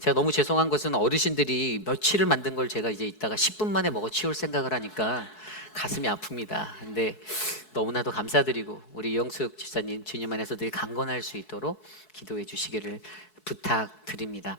제가 너무 죄송한 것은 어르신들이 며칠을 만든 걸 제가 이제 이따가 10분 만에 먹어 치울 생각을 하니까 가슴이 아픕니다. 근데 너무나도 감사드리고, 우리 이영숙 집사님 주님 안에서 늘 강건할 수 있도록 기도해 주시기를 부탁드립니다.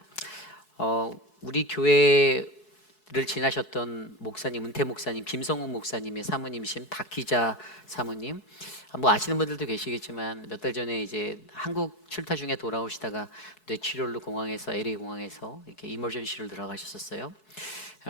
우리 교회를 지나셨던 목사님, 은퇴 목사님, 김성욱 목사님의 사모님이신 박기자 사모님, 뭐 아시는 분들도 계시겠지만 몇 달 전에 이제 한국 출타 중에 돌아오시다가 뇌출혈로 공항에서, LA 공항에서 이렇게 이머전시로 들어가셨었어요.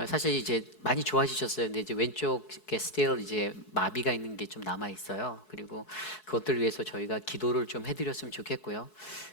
사실 이제 많이 좋아지셨어요. 근데 이제 왼쪽 스틸 이제 마비가 있는 게 좀 남아 있어요. 그리고 그것들 위해서 저희가 기도를 좀 해드렸으면 좋겠고요.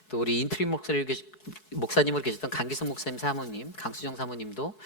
또 우리 인트림 목사님으로 계셨던 강기성 목사님 사모님, 강수정 사모님도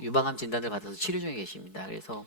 유방암 진단을 받아서 치료 중에 계십니다. 그래서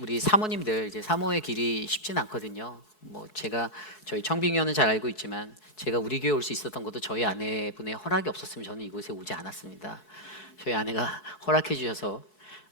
우리 사모님들, 이제 사모의 길이 쉽진 않거든요. 뭐 제가 저희 청빙위원은 잘 알고 있지만, 제가 우리 교회 올 수 있었던 것도 저희 아내분의 허락이 없었으면 저는 이곳에 오지 않았습니다. 저희 아내가 허락해 주셔서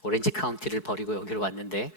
오렌지 카운티를 버리고 여기로 왔는데,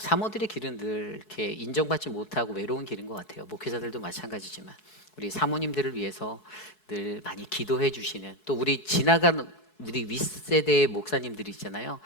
사모들의 길은 늘 이렇게 인정받지 못하고 외로운 길인 것 같아요. 목회자들도 마찬가지지만 우리 사모님들을 위해서 늘 많이 기도해 주시는, 또 우리 지나간 우리 윗세대의 목사님들이 있잖아요.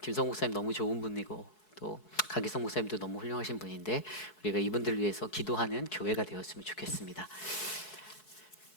김성 목사님 너무 좋은 분이고, 또 강기성 목사님도 너무 훌륭하신 분인데, 우리가 이분들을 위해서 기도하는 교회가 되었으면 좋겠습니다.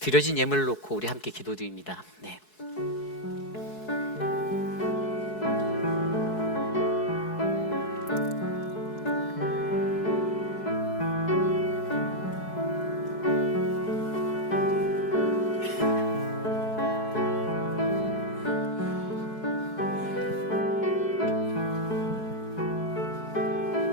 드려진 예물을 놓고 우리 함께 기도드립니다. 네.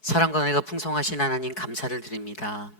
사랑과 은혜가 풍성하신 하나님, 감사를 드립니다.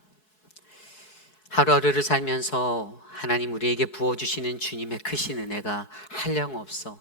하루하루를 살면서 하나님 우리에게 부어주시는 주님의 크신 은혜가 한량없어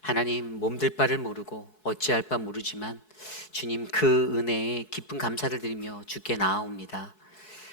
하나님 몸둘 바를 모르고 어찌할 바 모르지만 주님 그 은혜에 깊은 감사를 드리며 주께 나아옵니다.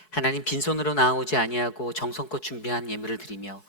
하나님 빈손으로 나아오지 아니하고 정성껏 준비한 예물을 드리며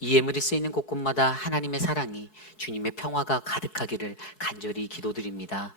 이 예물이 쓰이는 곳곳마다 하나님의 사랑이, 주님의 평화가 가득하기를 간절히 기도드립니다.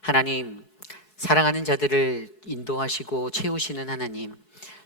하나님, 사랑하는 자들을 인도하시고 채우시는 하나님,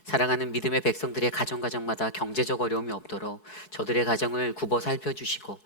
사랑하는 믿음의 백성들의 가정마다 경제적 어려움이 없도록 저들의 가정을 굽어 살펴주시고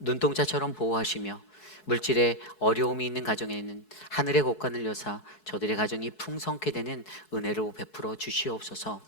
눈동자처럼 보호하시며, 물질에 어려움이 있는 가정에는 하늘의 곳간을 여사 저들의 가정이 풍성케 되는 은혜로 베풀어 주시옵소서.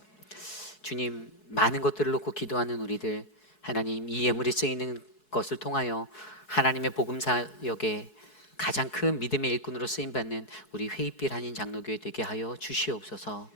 주님, 많은 것들을 놓고 기도하는 우리들, 하나님 이 예물이 쓰이는 것을 통하여 하나님의 복음 사역에 가장 큰 믿음의 일꾼으로 쓰임받는 우리 회의빛 한인 장로교회 되게 하여 주시옵소서.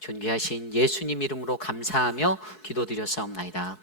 존귀하신 예수님 이름으로 감사하며 기도드렸사옵나이다.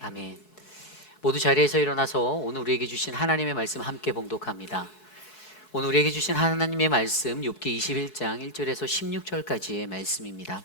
아멘. 모두 자리에서 일어나서 오늘 우리에게 주신 하나님의 말씀 함께 봉독합니다. 오늘 우리에게 주신 하나님의 말씀 욥기 21장 1절에서 16절까지의 말씀입니다.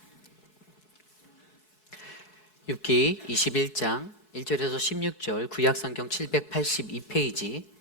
욥기 21장 1절에서 16절, 구약성경 782페이지.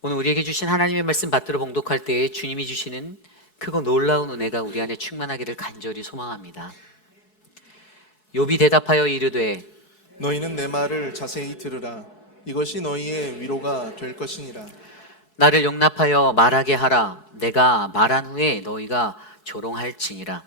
오늘 우리에게 주신 하나님의 말씀 받들어 봉독할 때에 주님이 주시는 크고 놀라운 은혜가 우리 안에 충만하기를 간절히 소망합니다. 욥이 대답하여 이르되 너희는 내 말을 자세히 들으라. 이것이 너희의 위로가 될 것이니라. 나를 용납하여 말하게 하라. 내가 말한 후에 너희가 조롱할지니라.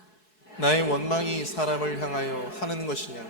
나의 원망이 사람을 향하여 하는 것이냐?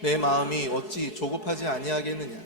내 마음이 어찌 조급하지 아니하겠느냐?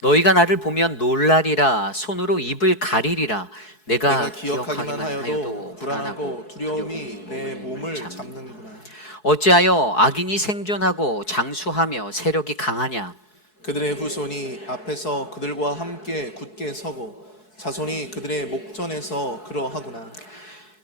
너희가 나를 보면 놀라리라. 손으로 입을 가리리라. 내가 내가 기억하기만 하여도 불안하고 두려움이 내 몸을 잡는다. 잡는구나. 어찌하여 악인이 생존하고 장수하며 세력이 강하냐? 그들의 후손이 앞에서 그들과 함께 굳게 서고 자손이 그들의 목전에서 그러하구나.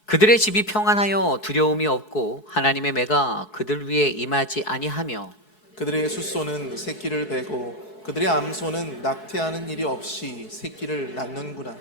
그들의 집이 평안하여 두려움이 없고 하나님의 매가 그들 위에 임하지 아니하며 그들의 숫소는 새끼를 베고 그들의 암소는 낙태하는 일이 없이 새끼를 낳는구나.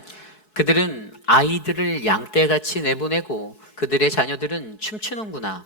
그들은 아이들을 양떼같이 내보내고 그들의 자녀들은 춤추는구나.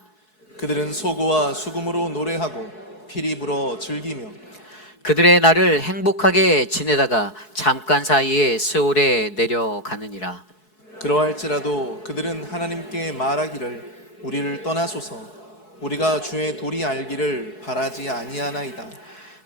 그들은 소고와 수금으로 노래하고 피리 불어 즐기며 그들의 날을 행복하게 지내다가 잠깐 사이에 스올에 내려가느니라. 그러할지라도 그들은 하나님께 말하기를 우리를 떠나소서. 우리가 주의 도리 알기를 바라지 아니하나이다.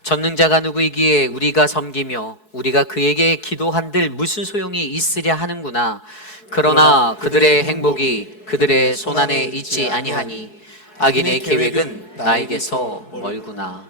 전능자가 누구이기에 우리가 섬기며 우리가 그에게 기도한들 무슨 소용이 있으랴 하는구나. 그러나 그들의 행복이 그들의 손안에 있지 아니하니 악인의 계획은 나에게서 멀구나.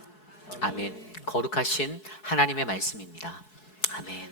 아멘. 거룩하신 하나님의 말씀입니다. 아멘.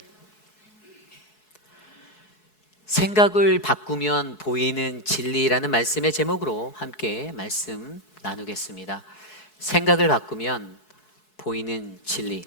생각을 바꾸면 보이는 진리라는 말씀의 제목으로 함께 말씀 나누겠습니다. 생각을 바꾸면 보이는 진리.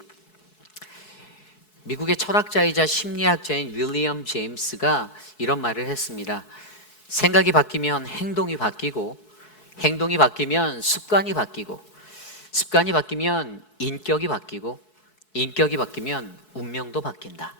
미국의 철학자이자 심리학자인 윌리엄 제임스가 이런 말을 했습니다. 생각이 바뀌면 행동이 바뀌고, 행동이 바뀌면 습관이 바뀌고, 습관이 바뀌면 인격이 바뀌고, 인격이 바뀌면 운명도 바뀐다.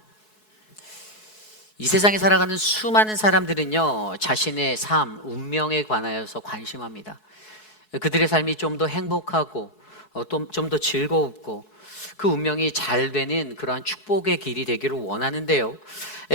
이 세상에 살아가는 수많은 사람들은요, 자신의 삶, 운명에 관하여서 관심합니다. 그들의 삶이 좀 더 행복하고, 좀 더 즐거웠고, 그 운명이 잘 되는 그러한 축복의 길이 되기를 원하는데요.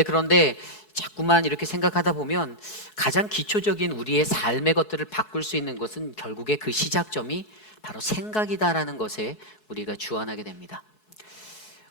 그런데 자꾸만 이렇게 생각하다 보면 가장 기초적인 우리의 삶의 것들을 바꿀 수 있는 것은 결국에 그 시작점이 바로 생각이다라는 것에 우리가 주안하게 됩니다.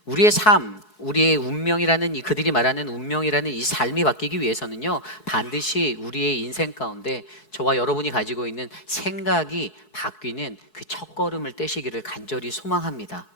우리의 삶, 우리의 운명이라는 그들이 말하는 운명이라는 이 삶이 바뀌기 위해서는요, 반드시 우리의 인생 가운데 저와 여러분이 가지고 있는 생각이 바뀌는 그 첫걸음을 떼시기를 간절히 소망합니다.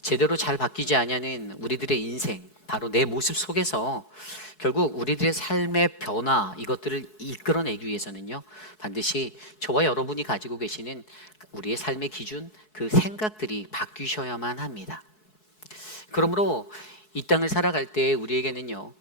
제대로 잘 바뀌지 않냐는 우리들의 인생, 바로 내 모습 속에서 결국 우리들의 삶의 변화, 이것들을 이끌어내기 위해서는요, 반드시 저와 여러분이 가지고 계시는 우리의 삶의 기준, 그 생각들이 바뀌셔야만 합니다. 그러므로 이 땅을 살아갈 때 우리에게는요,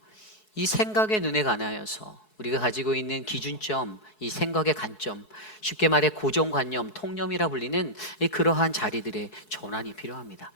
이 생각의 눈에 관하여서 우리가 가지고 있는 기준점, 이 생각의 관점, 쉽게 말해 고정관념, 통념이라 불리는 그러한 자리들의 전환이 필요합니다.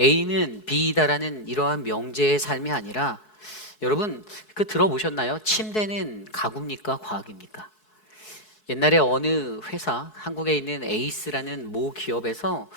A는 B이다라는 이러한 명제의 삶이 아니라, 여러분 그 들어보셨나요? 침대는 가구입니까? 과학입니까? 옛날에 어느 회사, 한국에 있는 에이스라는 모 기업에서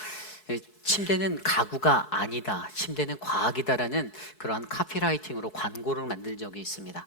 침대는 가구가 아니다, 침대는 과학이다라는 그러한 카피라이팅으로 광고를 만든 적이 있습니다.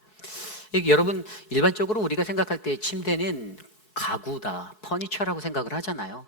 여러분, 일반적으로 우리가 생각할 때 침대는 가구다, 퍼니처라고 생각을 하잖아요.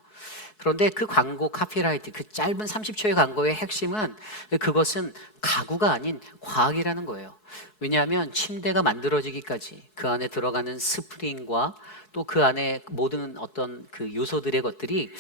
그런데 그 광고 카피라이팅, 그 짧은 30초의 광고의 핵심은 그것은 가구가 아닌 과학이라는 거예요. 왜냐하면 침대가 만들어지기까지 그 안에 들어가는 스프링과 또 그 안에 모든 어떤 그 요소들의 것들이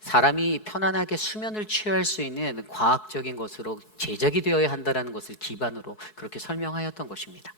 사람이 편안하게 수면을 취할 수 있는 과학적인 것으로 제작이 되어야 한다는 것을 기반으로 그렇게 설명하였던 것입니다.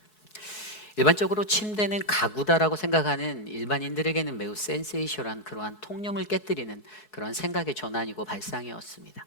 일반적으로 침대는 가구다라고 생각하는 일반인들에게는 매우 센세이션한 그러한 통념을 깨뜨리는 그러한 생각의 전환이고 발상이었습니다.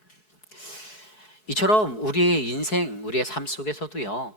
이처럼 우리의 인생, 우리의 삶 속에서도요,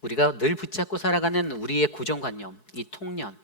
우리가 늘 붙잡고 살아가는 우리의 고정관념, 이 통념,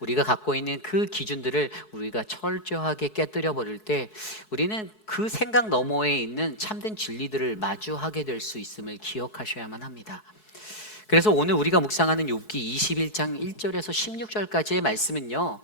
우리가 갖고 있는 그 기준들을 우리가 철저하게 깨뜨려 버릴 때 우리는 그 생각 너머에 있는 참된 진리들을 마주하게 될 수 있음을 기억하셔야만 합니다. 그래서 오늘 우리가 묵상하는 욥기 21장 1절에서 16절까지의 말씀은요,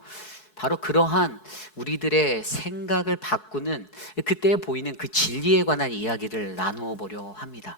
바로 그러한 우리들의 생각을 바꾸는 그때 보이는 그 진리에 관한 이야기를 나누어 보려 합니다.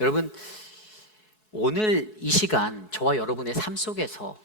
여러분, 오늘 이 시간 저와 여러분의 삶 속에서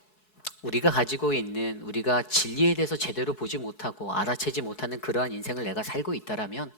우리가 가지고 있는, 우리가 진리에 대해서 제대로 보지 못하고 알아채지 못하는 그러한 인생을 내가 살고 있다라면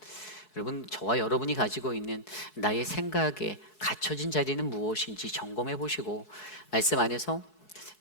여러분, 저와 여러분이 가지고 있는 나의 생각에 갇혀진 자리는 무엇인지 점검해 보시고 말씀 안에서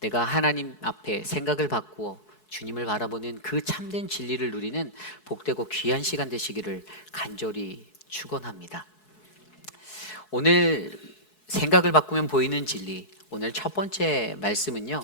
내가 하나님 앞에 생각을 바꾸어 주님을 바라보는 그 참된 진리를 누리는 복되고 귀한 시간 되시기를 간절히 축원합니다. 오늘 생각을 바꾸면 보이는 진리, 오늘 첫 번째 말씀은요,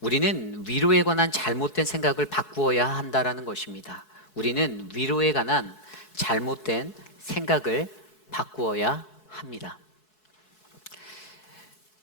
우리는 위로에 관한 잘못된 생각을 바꾸어야 한다라는 것입니다. 우리는 위로에 관한 잘못된 생각을 바꾸어야 합니다.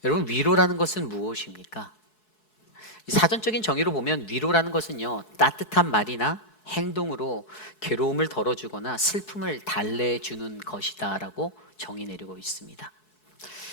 여러분, 위로라는 것은 무엇입니까? 사전적인 정의로 보면 위로라는 것은요, 따뜻한 말이나 행동으로 괴로움을 덜어주거나 슬픔을 달래주는 것이다라고 정의 내리고 있습니다.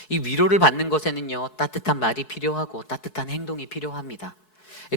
이 위로를 받는 것에는요, 따뜻한 말이 필요하고 따뜻한 행동이 필요합니다.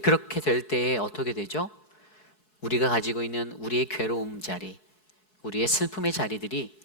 그렇게 될 때에 어떻게 되죠? 우리가 가지고 있는 우리의 괴로움 자리, 우리의 슬픔의 자리들이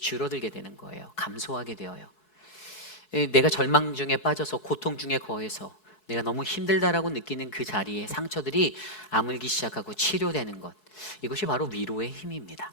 줄어들게 되는 거예요. 감소하게 되어요. 내가 절망 중에 빠져서 고통 중에 거해서 내가 너무 힘들다라고 느끼는 그 자리에 상처들이 아물기 시작하고 치료되는 것, 이것이 바로 위로의 힘입니다.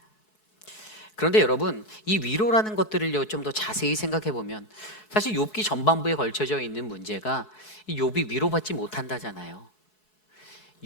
그런데 여러분, 이 위로라는 것들을 좀 더 자세히 생각해 보면 사실 욥기 전반부에 걸쳐져 있는 문제가 이 욥이 위로받지 못한다잖아요.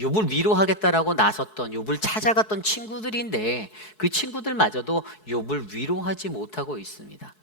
욥을 위로하겠다라고 나섰던, 욥을 찾아갔던 친구들인데 그 친구들마저도 욥을 위로하지 못하고 있습니다.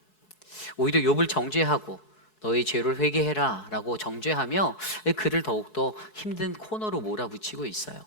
오히려 욥을 정죄하고 너의 죄를 회개해라 라고 정죄하며 그를 더욱더 힘든 코너로 몰아붙이고 있어요.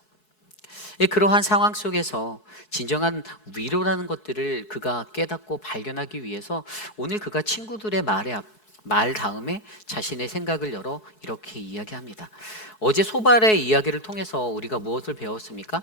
그러한 상황 속에서 진정한 위로라는 것들을 그가 깨닫고 발견하기 위해서 오늘 그가 친구들의 말 다음에 자신의 생각을 열어 이렇게 이야기합니다. 어제 소발의 이야기를 통해서 우리가 무엇을 배웠습니까?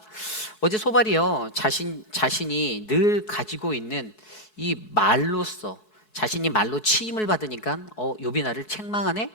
어제 소발이요, 자신이 늘 가지고 있는 이 말로써 자신이 말로 치임을 받으니까 욥이 나를 책망하네?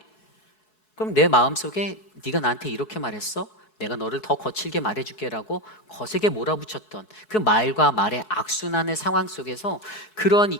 그럼 내 마음속에 네가 나한테 이렇게 말했어? 내가 너를 더 거칠게 말해줄게라고 거세게 몰아붙였던 그 말과 말의 악순환의 상황 속에서 그런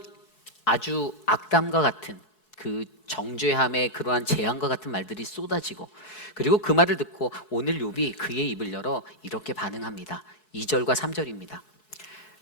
아주 악담과 같은 그 정죄함의 그러한 재앙과 같은 말들이 쏟아지고, 그리고 그 말을 듣고 오늘 욥이 그의 입을 열어 이렇게 반응합니다. 2절과 3절입니다.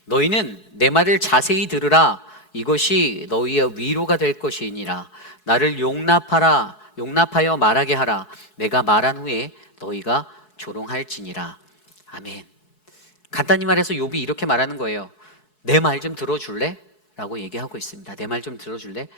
너희는 내 말을 자세히 들으라. 이것이 너희의 위로가 될 것이니라. 나를 용납하여 말하게 하라. 내가 말한 후에 너희가 조롱할지니라. 아멘. 간단히 말해서 욥이 이렇게 말하는 거예요. 내 말 좀 들어줄래? 라고 얘기하고 있습니다. 내 말 좀 들어줄래?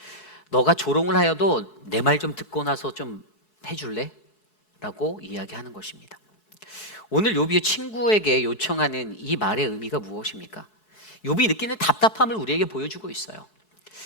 너가 조롱을 하여도 내 말 좀 듣고 나서 좀 해줄래? 라고 이야기하는 것입니다. 오늘 욥이 친구에게 요청하는 이 말의 의미가 무엇입니까? 욥이 느끼는 답답함을 우리에게 보여주고 있어요.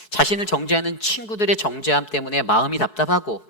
자신을 정죄하는 친구들의 정죄함 때문에 마음이 답답하고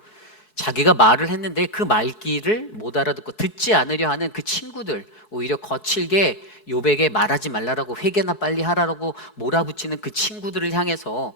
자기가 말을 했는데 그 말귀를 못 알아듣고 듣지 않으려 하는 그 친구들, 오히려 거칠게 욥에게 말하지 말라라고 회개나 빨리 하라고 몰아붙이는 그 친구들을 향해서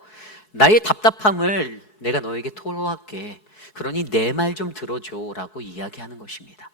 나의 답답함을 내가 너에게 토로할게. 그러니 내 말 좀 들어줘라고 이야기하는 것입니다.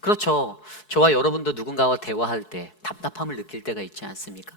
그렇죠. 저와 여러분도 누군가와 대화할 때 답답함을 느낄 때가 있지 않습니까?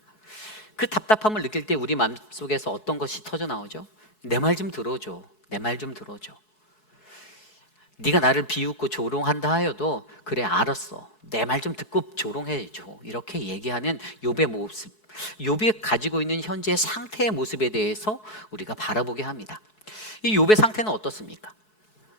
그 답답함을 느낄 때 우리 마음속에서 어떤 것이 터져 나오죠? 내 말 좀 들어줘. 내 말 좀 들어줘. 네가 나를 비웃고 조롱한다 하여도 그래 알았어. 내 말 좀 듣고 조롱해줘. 이렇게 얘기하는 욥의 모습, 욥이 가지고 있는 현재 상태의 모습에 대해서 우리가 바라보게 합니다. 이 욥의 상태는 어떻습니까?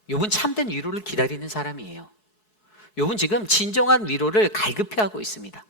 욥은 참된 위로를 기다리는 사람이에요. 욥은 지금 진정한 위로를 갈급해하고 있습니다.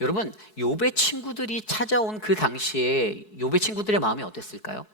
여러분, 욥의 친구들이 찾아온 그 당시에 욥의 친구들의 마음이 어땠을까요?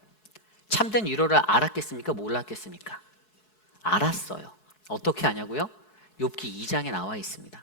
참된 위로를 알았겠습니까? 몰랐겠습니까? 알았어요. 어떻게 아냐고요? 욥기 2장에 나와 있습니다.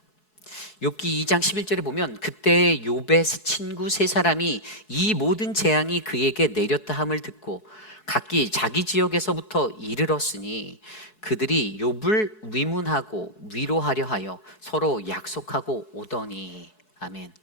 욥기 2장 11절에 보면 그때 욥의 친구 세 사람이 이 모든 재앙이 그에게 내렸다 함을 듣고 각기 자기 지역에서부터 이르렀으니 그들이 욥을 위문하고 위로하려 하여 서로 약속하고 오더니. 아멘.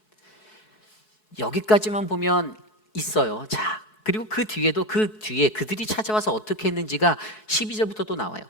여기까지만 보면 있어요. 자, 그리고 그 뒤에 그들이 찾아와서 어떻게 했는지가 12절부터 또 나와요.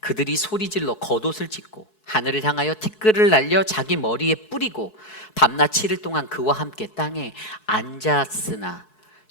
그들이 소리질러 겉옷을 찢고 하늘을 향하여 티끌을 날려 자기 머리에 뿌리고 밤낮 7일 동안 그와 함께 땅에 앉았으나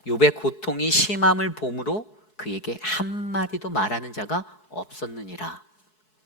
욥의 고통이 심함을 보므로 그에게 한마디도 말하는 자가 없었느니라.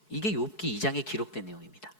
이게 욥기 2장에 기록된 내용입니다.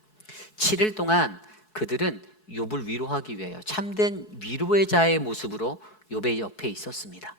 7일 동안 그들은 욥을 위로하기 위하여 참된 위로의 자의 모습으로 욥의 옆에 있었습니다.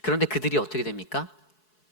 그런데 그들이 어떻게 됩니까?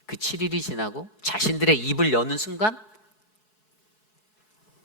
그 7일이 지나고 자신들의 입을 여는 순간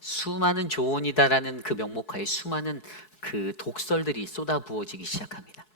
수많은 조언이다라는 그 명목하에 수많은 그 독설들이 쏟아 부어지기 시작합니다.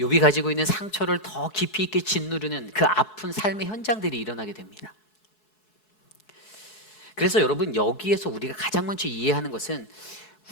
욥이 가지고 있는 상처를 더 깊이 있게 짓누르는 그 아픈 삶의 현장들이 일어나게 됩니다. 그래서 여러분, 여기에서 우리가 가장 먼저 이해하는 것은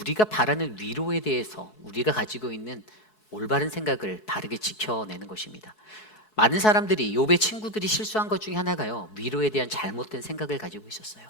우리가 바라는 위로에 대해서 우리가 가지고 있는 올바른 생각을 바르게 지켜내는 것입니다. 많은 사람들이, 욥의 친구들이 실수한 것 중에 하나가요, 위로에 대한 잘못된 생각을 가지고 있었어요.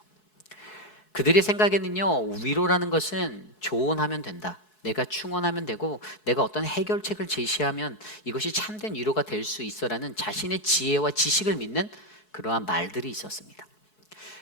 그들의 생각에는요, 위로라는 것은 조언하면 된다, 내가 충원하면 되고, 내가 어떤 해결책을 제시하면 이것이 참된 위로가 될 수 있어라는 자신의 지혜와 지식을 믿는 그러한 말들이 있었습니다.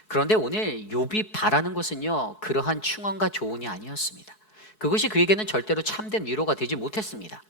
그런데 오늘 욥이 바라는 것은요, 그러한 충원과 조언이 아니었습니다. 그것이 그에게는 절대로 참된 위로가 되지 못했습니다.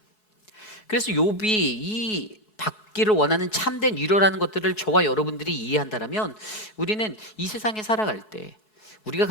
그래서 욥이 이 받기를 원하는 참된 위로라는 것들을 저와 여러분들이 이해한다면, 우리는 이 세상에 살아갈 때 우리가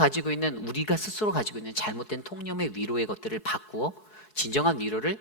스스로 가지고 있는 잘못된 통념의 위로의 것들을 바꾸어 진정한 위로를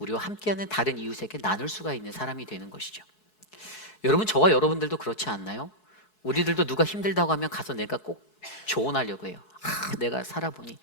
우리와 함께하는 다른 이웃에게 나눌 수가 있는 사람이 되는 것이죠. 여러분, 저와 여러분들도 그렇지 않나요? 우리들도 누가 힘들다고 하면 가서 내가 꼭 조언하려고 해요. 내가 살아보니.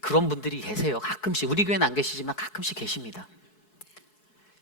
그런 분들이 계세요. 가끔씩. 우리 교회는 안 계시지만 가끔씩 계십니다.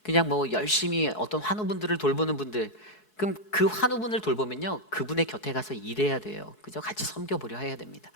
그냥 뭐 열심히 어떤 환우분들을 돌보는 분들, 그럼 그 환우분을 돌보면요, 그분의 곁에 가서 일해야 돼요. 그죠? 같이 섬겨보려 해야 됩니다.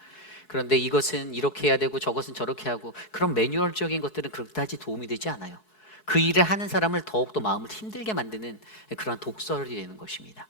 그런데 이것은 이렇게 해야 되고 저것은 저렇게 하고, 그런 매뉴얼적인 것들은 그렇다지 도움이 되지 않아요. 그 일을 하는 사람을 더욱더 마음을 힘들게 만드는 그러한 독설이 되는 것입니다.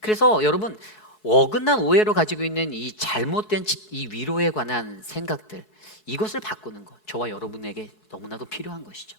그래서 여러분, 어긋난 오해로 가지고 있는 이 잘못된 이 위로에 관한 생각들, 이것을 바꾸는 것, 저와 여러분에게 너무나도 필요한 것이죠.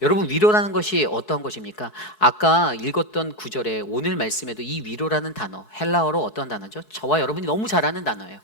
여러분, 위로라는 것이 어떤 것입니까? 아까 읽었던 구절에, 오늘 말씀에도 이 위로라는 단어, 헬라어로 어떤 단어죠? 저와 여러분이 너무 잘 아는 단어예요.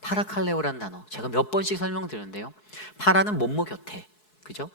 파라칼레오라는 단어. 제가 몇 번씩 설명드렸는데요. 파라는 뭐뭐 곁에, 그죠?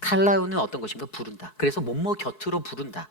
칼라오는 어떤 것입니까? 부른다. 그래서 뭐뭐 곁으로 부른다.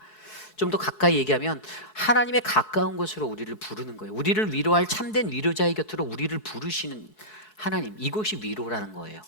좀 더 가까이 얘기하면 하나님의 가까운 곳으로 우리를 부르는 거예요. 우리를 위로할 참된 위로자의 곁으로 우리를 부르시는 하나님, 이것이 위로라는 거예요.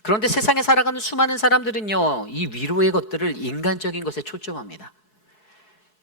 그런데 세상에 살아가는 수많은 사람들은요, 이 위로의 것들을 인간적인 것에 초점합니다.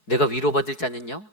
내가 위로받을 자는요,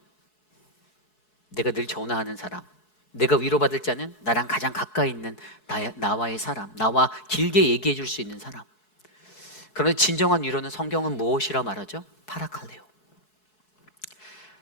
내가 늘 전화하는 사람, 내가 위로받을 자는 나랑 가장 가까이 있는 나와의 사람, 나와 길게 얘기해 줄 수 있는 사람. 그런데 진정한 위로는 성경은 무엇이라 말하죠? 파라칼레오.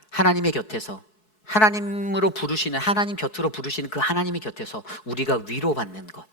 하나님의 곁에서, 하나님으로 부르시는, 하나님 곁으로 부르시는 그 하나님의 곁에서 우리가 위로받는 것.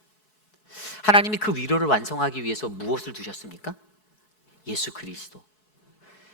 하나님이 그 위로를 완성하기 위해서 무엇을 두셨습니까? 예수 그리스도.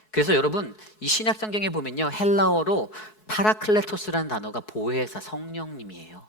그래서 여러분, 이 신약 성경에 보면요, 헬라어로 파라클레토스라는 단어가 보혜사, 성령님이에요.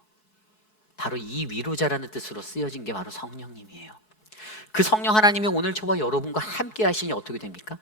바로 이 위로자라는 뜻으로 쓰여진 게 바로 성령님이에요. 그 성령 하나님이 오늘 저와 여러분과 함께 하시니 어떻게 됩니까?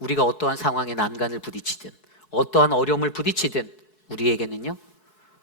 우리가 어떠한 상황에 난간을 부딪히든 어떠한 어려움을 부딪히든 우리에게는요,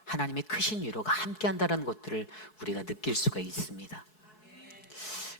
하나님의 크신 위로가 함께한다는 것들을 우리가 느낄 수가 있습니다.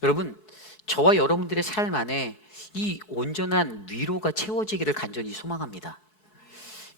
여러분, 저와 여러분들의 삶 안에 이 온전한 위로가 채워지기를 간절히 소망합니다.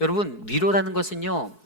여러분, 위로라는 것은요,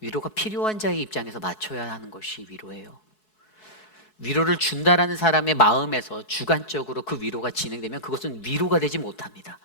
위로가 필요한 자의 입장에서 맞춰야 하는 것이 위로예요. 위로를 준다라는 사람의 마음에서 주관적으로 그 위로가 진행되면 그것은 위로가 되지 못합니다.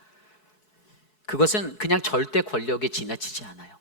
그것은 그냥 절대 권력에 지나치지 않아요.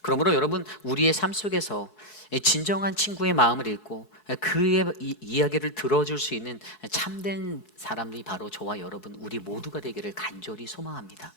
그러므로 여러분, 우리의 삶 속에서 진정한 친구의 마음을 읽고 그의 이야기를 들어줄 수 있는 참된 사람들이 바로 저와 여러분, 우리 모두가 되기를 간절히 소망합니다.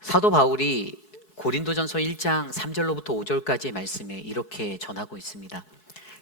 사도 바울이 고린도전서 1장 3절로부터 5절까지의 말씀에 이렇게 전하고 있습니다.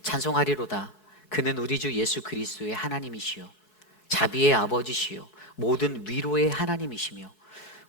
찬송하리로다. 그는 우리 주 예수 그리스도의 하나님이시요 자비의 아버지시요 모든 위로의 하나님이시며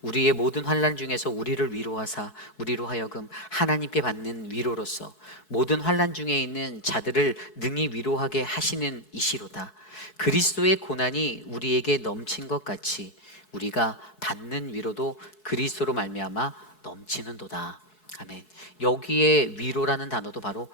우리의 모든 환난 중에서 우리를 위로하사 우리로 하여금 하나님께 받는 위로로서 모든 환난 중에 있는 자들을 능히 위로하게 하시는 이시로다. 그리스도의 고난이 우리에게 넘친 것 같이 우리가 받는 위로도 그리스도로 말미암아 넘치는도다. 아멘. 여기에 위로라는 단어도 바로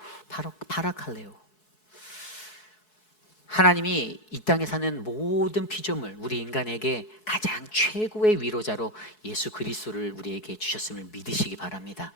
파라칼레오. 하나님이 이 땅에 사는 모든 피조물, 우리 인간에게 가장 최고의 위로자로 예수 그리스도를 우리에게 주셨음을 믿으시기 바랍니다.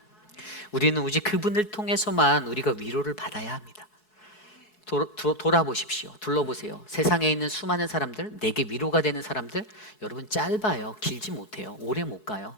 우리는 오직 그분을 통해서만 우리가 위로를 받아야 합니다. 돌아보십시오. 둘러보세요. 세상에 있는 수많은 사람들, 내게 위로가 되는 사람들, 여러분 짧아요. 길지 못해요. 오래 못 가요.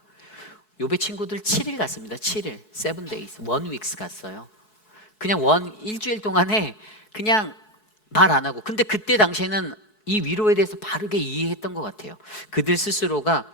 욥의 친구들 7일 갔습니다. 7일, 7 days, 1 weeks 갔어요. 그냥 일주일 동안에 그냥 말 안 하고. 근데 그때 당시에는 이 위로에 대해서 바르게 이해했던 것 같아요. 그들 스스로가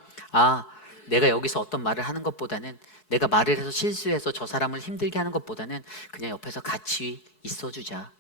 내가 여기서 어떤 말을 하는 것보다는, 내가 말을 해서 실수해서 저 사람을 힘들게 하는 것보다는 그냥 옆에서 같이 있어주자.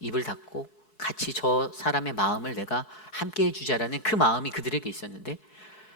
입을 닫고 같이 저 사람의 마음을 내가 함께 해주자라는 그 마음이 그들에게 있었는데,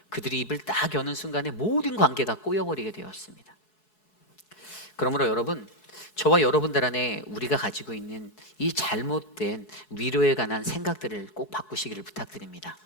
그들이 입을 딱 여는 순간에 모든 관계가 꼬여버리게 되었습니다. 그러므로 여러분, 저와 여러분들 안에 우리가 가지고 있는 이 잘못된 위로에 관한 생각들을 꼭 바꾸시기를 부탁드립니다.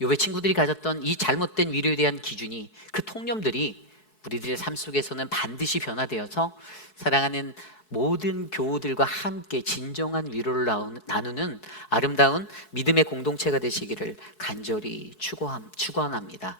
욥의 친구들이 가졌던 이 잘못된 위로에 대한 기준이, 그 통념들이 우리들의 삶 속에서는 반드시 변화되어서 사랑하는 모든 교우들과 함께 진정한 위로를 나누는 아름다운 믿음의 공동체가 되시기를 간절히 축원합니다.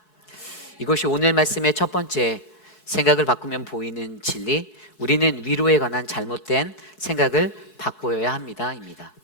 이것이 오늘 말씀의 첫 번째, 생각을 바꾸면 보이는 진리, 우리는 위로에 관한 잘못된 생각을 바꾸어야 합니다입니다.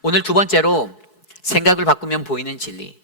오늘 두 번째로, 생각을 바꾸면 보이는 진리,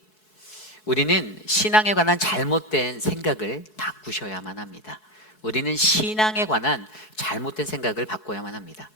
우리는 신앙에 관한 잘못된 생각을 바꾸셔야만 합니다. 우리는 신앙에 관한 잘못된 생각을 바꿔야만 합니다.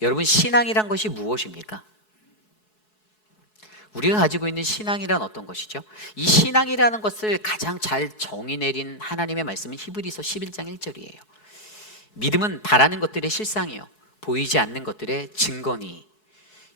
여러분, 신앙이란 것이 무엇입니까? 우리가 가지고 있는 신앙이란 어떤 것이죠? 이 신앙이라는 것을 가장 잘 정의 내린 하나님의 말씀은 히브리서 11장 1절이에요. 믿음은 바라는 것들의 실상이요, 보이지 않는 것들의 증거니.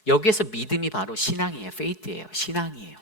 여기에서 믿음이 바로 신앙이에요. faith예요. 신앙이에요.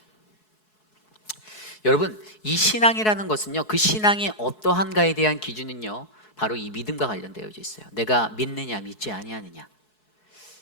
여러분, 이 신앙이라는 것은요, 그 신앙이 어떠한가에 대한 기준은요, 바로 이 믿음과 관련되어 있어요. 내가 믿느냐 믿지 아니하느냐.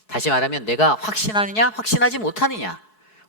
다시 말하면 내가 확신하느냐 확신하지 못하느냐.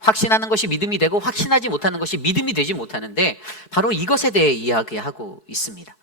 확신하는 것이 믿음이 되고 확신하지 못하는 것이 믿음이 되지 못하는데, 바로 이것에 대해 이야기하고 있습니다.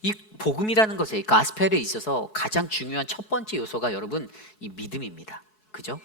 이 복음이라는 것에, 가스펠에 있어서 가장 중요한 첫 번째 요소가 여러분, 이 믿음입니다. 그죠?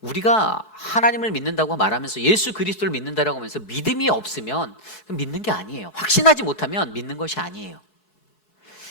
우리가 하나님을 믿는다고 말하면서, 예수 그리스도를 믿는다라고 하면서 믿음이 없으면 믿는 게 아니에요. 확신하지 못하면 믿는 것이 아니에요.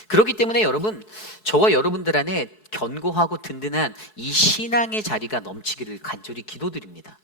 그렇기 때문에 여러분, 저와 여러분들 안에 견고하고 든든한 이 신앙의 자리가 넘치기를 간절히 기도드립니다.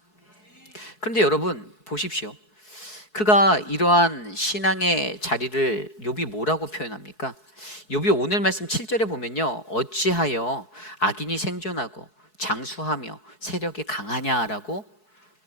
그런데 여러분 보십시오. 그가 이러한 신앙의 자리를 욥이 뭐라고 표현합니까? 욥이 오늘 말씀 7절에 보면요, 어찌하여 악인이 생존하고 장수하며 세력이 강하냐라고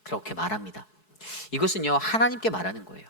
그렇게 말합니다. 이것은요, 하나님께 말하는 거예요.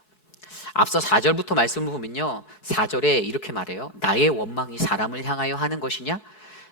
앞서 4절부터 말씀을 보면요, 4절에 이렇게 말해요. 나의 원망이 사람을 향하여 하는 것이냐?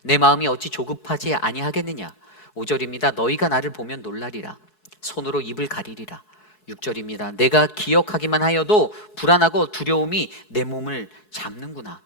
내 마음이 어찌 조급하지 아니하겠느냐? 5절입니다. 너희가 나를 보면 놀라리라. 손으로 입을 가리리라. 6절입니다. 내가 기억하기만 하여도 불안하고 두려움이 내 몸을 잡는구나.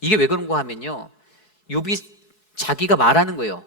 이게 왜 그런가 하면요, 욥이 자기가 말하는 거예요.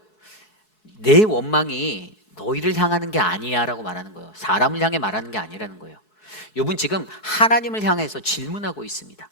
내 원망이 너희를 향하는 게 아니야 라고 말하는 거예요. 사람을 향해 말하는 게 아니라는 거예요. 욥은 지금 하나님을 향해서 질문하고 있습니다.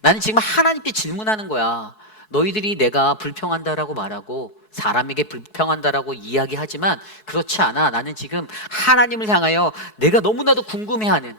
나는 지금 하나님께 질문하는 거야. 너희들이 내가 불평한다라고 말하고 사람에게 불평한다라고 이야기하지만 그렇지 않아. 나는 지금 하나님을 향하여 내가 너무나도 궁금해하는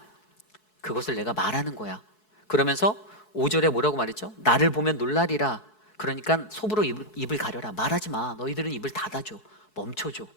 그것을 내가 말하는 거야. 그러면서 5절에 뭐라고 말했죠? 나를 보면 놀라리라. 그러니까 속으로 입을 가려라. 말하지 마. 너희들은 입을 닫아줘. 멈춰줘.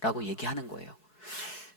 라고 얘기하는 거예요.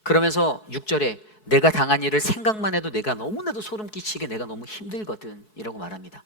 그러면서 6절에 내가 당한 일을 생각만 해도 내가 너무나도 소름 끼치게 내가 너무 힘들거든. 이라고 말합니다.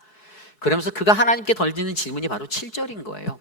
그러면서 그가 하나님께 던지는 질문이 바로 7절인 거예요.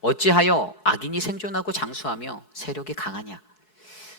어찌하여 악인이 생존하고 장수하며 세력이 강하냐?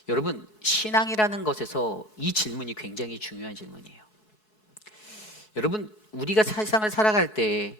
여러분, 신앙이라는 것에서 이 질문이 굉장히 중요한 질문이에요. 여러분, 우리가 세상을 살아갈 때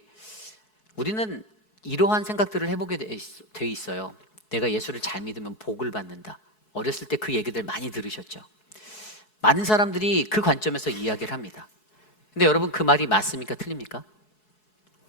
우리는 이러한 생각들을 해보게 돼 있어요. 내가 예수를 잘 믿으면 복을 받는다. 어렸을 때 그 얘기들 많이 들으셨죠? 많은 사람들이 그 관점에서 이야기를 합니다. 근데 여러분, 그 말이 맞습니까? 틀립니까?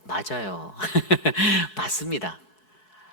맞아요. 맞습니다.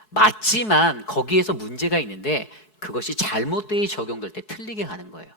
맞지만 거기에서 문제가 있는데 그것이 잘못되게 적용될 때 틀리게 가는 거예요.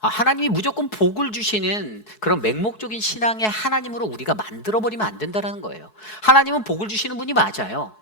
하나님이 무조건 복을 주시는 그런 맹목적인 신앙의 하나님으로 우리가 만들어버리면 안 된다는 거예요. 하나님은 복을 주시는 분이 맞아요.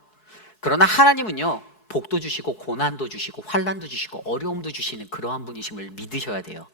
그러나 하나님은요, 복도 주시고 고난도 주시고 환난도 주시고 어려움도 주시는 그러한 분이심을 믿으셔야 돼요.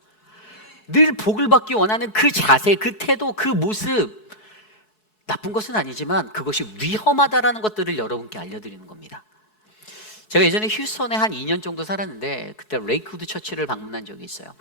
늘 복을 받기 원하는 그 자세, 그 태도, 그 모습, 나쁜 것은 아니지만 그것이 위험하다라는 것들을 여러분께 알려드리는 겁니다. 제가 예전에 휴스턴에 한 2년 정도 살았는데 그때 레이크우드 처치를 방문한 적이 있어요.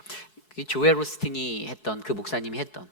조엘 로스틴이 했던, 그 목사님이 했던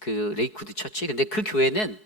그 레이크우드 처치. 근데 그 교회는,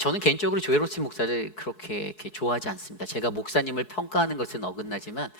저는 개인적으로 조엘 로스틴 목사를 그렇게 좋아하지 않습니다. 제가 목사님을 평가하는 것은 어긋나지만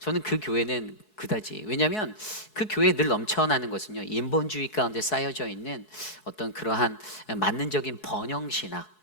저는 그 교회는 그다지, 왜냐하면 그 교회에 늘 넘쳐나는 것은요, 인본주의 가운데 쌓여져 있는 어떤 그러한 만능적인 번영신학,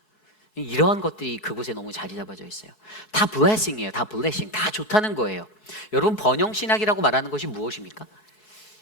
이러한 것들이 그곳에 너무 자리 잡아져 있어요. 다 블레싱이에요. 다 블레싱. 다 좋다는 거예요. 여러분, 번영신학이라고 말하는 것이 무엇입니까?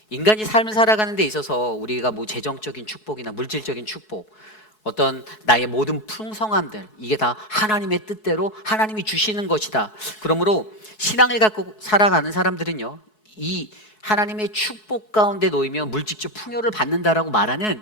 인간이 삶을 살아가는 데 있어서 우리가 뭐 재정적인 축복이나 물질적인 축복, 어떤 나의 모든 풍성함들, 이게 다 하나님의 뜻대로 하나님이 주시는 것이다. 그러므로 신앙을 갖고 살아가는 사람들은요, 이 하나님의 축복 가운데 놓이면 물질적 풍요를 받는다라고 말하는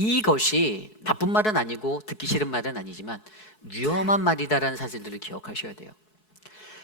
이것이 나쁜 말은 아니고 듣기 싫은 말은 아니지만 위험한 말이다라는 사실들을 기억하셔야 돼요.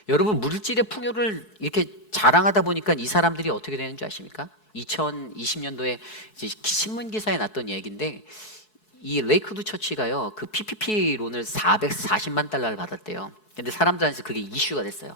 여러분, 물질의 풍요를 이렇게 자랑하다 보니까 이 사람들이 어떻게 되는 줄 아십니까? 2020년도에 이제 신문 기사에 났던 얘기인데, 이 레이크우드 처치가요, 그 PPP 론을 440만 달러를 받았대요. 근데 사람들한테 그게 이슈가 됐어요.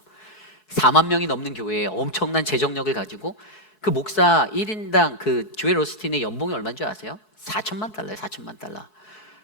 4만 명이 넘는 교회에 엄청난 재정력을 가지고 그 목사 1인당 그 조엘 로스틴의 연봉이 얼마인 줄 아세요? 4천만 달러예요. 4천만 달러.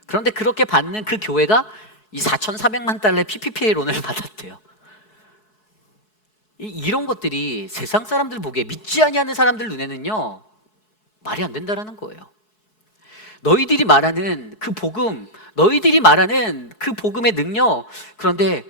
그런데 그렇게 받는 그 교회가 이 4,400만 달러의 PPP 론을 받았대요. 이런 것들이 세상 사람들 보기에, 믿지 아니하는 사람들 눈에는요, 말이 안 된다라는 거예요. 너희들이 말하는 그 복음, 너희들이 말하는 그 복음의 능력, 그런데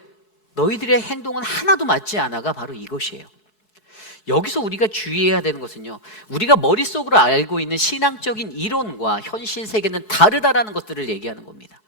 너희들의 행동은 하나도 맞지 않아가 바로 이것이에요. 여기서 우리가 주의해야 되는 것은요, 우리가 머릿속으로 알고 있는 신앙적인 이론과 현실 세계는 다르다라는 것들을 얘기하는 겁니다.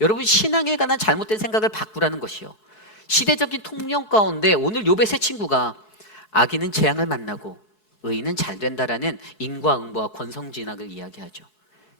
여러분, 신앙에 관한 잘못된 생각을 바꾸라는 것이요, 시대적인 통념 가운데 오늘 욥의 세 친구가 악인은 재앙을 만나고 의인은 잘 된다라는 인과응보와 권성진학을 이야기하죠.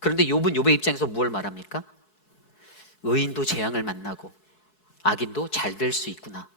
그런데 욥은 욥의 입장에서 무엇을 말합니까? 의인도 재앙을 만나고 악인도 잘 될 수 있구나.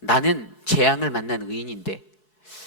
나는 재앙을 만난 의인인데,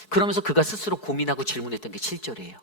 그러면서 그가 스스로 고민하고 질문했던 게 7절이에요.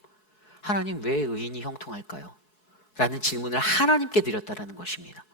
하나님, 왜 의인이 형통할까요? 라는 질문을 하나님께 드렸다라는 것입니다.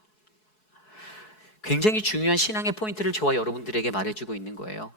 굉장히 중요한 신앙의 포인트를 저와 여러분들에게 말해주고 있는 거예요.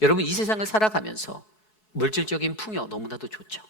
여러분, 이 세상을 살아가면서 물질적인 풍요 너무나도 좋죠.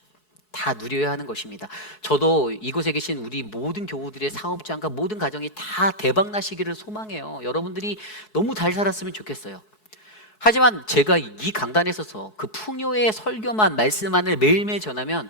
다 누려야 하는 것입니다. 저도 이곳에 계신 우리 모든 교우들의 사업장과 모든 가정이 다 대박 나시기를 소망해요. 여러분들이 너무 잘 살았으면 좋겠어요. 하지만 제가 이 강단에 서서 그 풍요의 설교만, 말씀만을 매일매일 전하면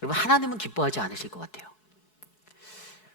여러분, 하나님은 기뻐하지 않으실 것 같아요.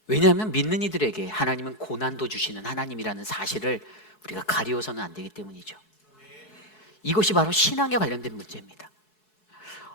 왜냐하면 믿는 이들에게 하나님은 고난도 주시는 하나님이라는 사실을 우리가 가리워서는 안 되기 때문이죠. 이것이 바로 신앙에 관련된 문제입니다.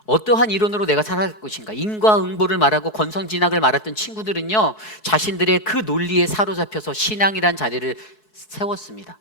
어떠한 이론으로 내가 살아갈 것인가, 인과응보를 말하고 권선진학을 말했던 친구들은요, 자신들의 그 논리에 사로잡혀서 신앙이란 자리를 세웠습니다.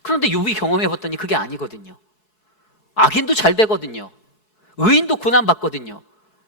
그런데 욥이 경험해봤더니 그게 아니거든요. 악인도 잘 되거든요. 의인도 고난받거든요.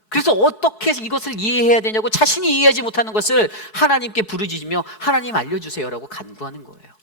그래서 어떻게 이것을 이해해야 되냐고 자신이 이해하지 못하는 것을 하나님께 부르짖으며 하나님 알려주세요라고 간구하는 거예요.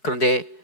그런데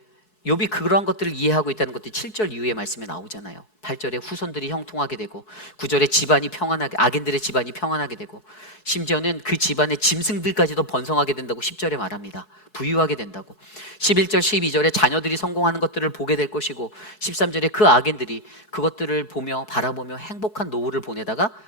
욥이 그러한 것들을 이해하고 있다는 것들이 7절 이후의 말씀에 나오잖아요. 8절에 후손들이 형통하게 되고, 9절에 집안이 평안하게, 악인들의 집안이 평안하게 되고, 심지어는 그 집안의 짐승들까지도 번성하게 된다고 10절에 말합니다. 부유하게 된다고. 11절, 12절에 자녀들이 성공하는 것들을 보게 될 것이고, 13절에 그 악인들이 그것들을 보며 바라보며 행복한 노후를 보내다가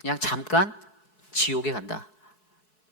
그냥 잠깐 지옥에 간다.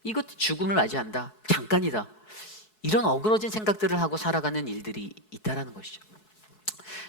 이것 죽음을 맞이한다. 잠깐이다. 이런 어그러진 생각들을 하고 살아가는 일들이 있다라는 것이죠.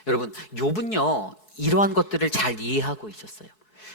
여러분, 욥은요, 이러한 것들을 잘 이해하고 있었어요.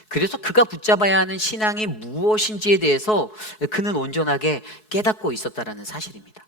그래서 그가 붙잡아야 하는 신앙이 무엇인지에 대해서 그는 온전하게 깨닫고 있었다라는 사실입니다.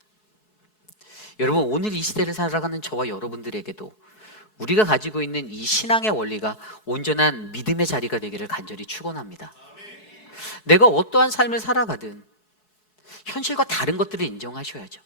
여러분, 오늘 이 시대를 살아가는 저와 여러분들에게도 우리가 가지고 있는 이 신앙의 원리가 온전한 믿음의 자리가 되기를 간절히 축원합니다. 내가 어떠한 삶을 살아가든 현실과 다른 것들을 인정하셔야죠.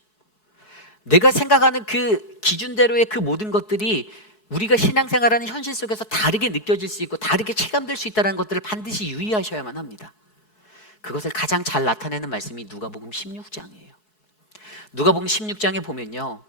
내가 생각하는 그 기준대로의 그 모든 것들이 우리가 신앙생활하는 현실 속에서 다르게 느껴질 수 있고 다르게 체감될 수 있다는 것들을 반드시 유의하셔야만 합니다. 그것을 가장 잘 나타내는 말씀이 누가복음 16장이에요. 누가복음 16장에 보면요,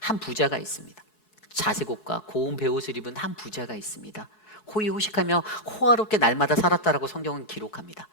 한 부자가 있습니다. 자색옷과 고운 베옷을 입은 한 부자가 있습니다. 호의호식하며 호화롭게 날마다 살았다라고 성경은 기록합니다.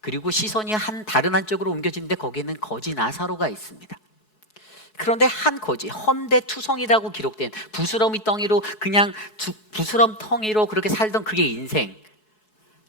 그리고 시선이 다른 한쪽으로 옮겨지는데 거기에는 거지 나사로가 있습니다. 그런데 한 거지, 헌대투성이라고 기록된 부스러미 덩이로 그냥 부스럼텅이로 그렇게 살던 그게 인생.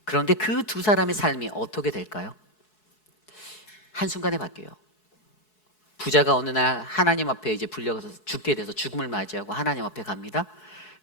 그런데 그 두 사람의 삶이 어떻게 될까요? 한순간에 바뀌어요. 부자가 어느 날 하나님 앞에 이제 불려가서 죽게 돼서 죽음을 맞이하고 하나님 앞에 갑니다.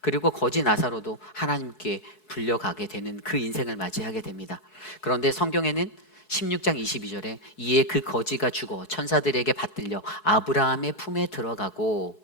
그리고 거지 나사로도 하나님께 불려가게 되는 그 인생을 맞이하게 됩니다. 그런데 성경에는 16장 22절에 이에 그 거지가 죽어 천사들에게 받들려 아브라함의 품에 들어가고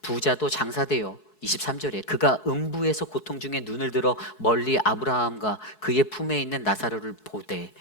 부자도 장사되어 23절에 그가 음부에서 고통 중에 눈을 들어 멀리 아브라함과 그의 품에 있는 나사로를 보되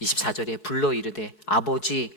24절에 불러 이르되 아버지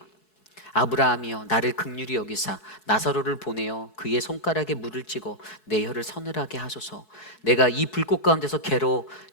아브라함이여 나를 긍휼히 여기사 나사로를 보내어 그의 손가락에 물을 찍어 내 혀를 서늘하게 하소서. 내가 이 불꽃 가운데서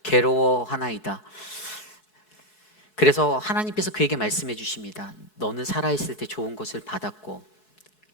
괴로워하나이다. 그래서 하나님께서 그에게 말씀해 주십니다. 너는 살아있을 때 좋은 것을 받았고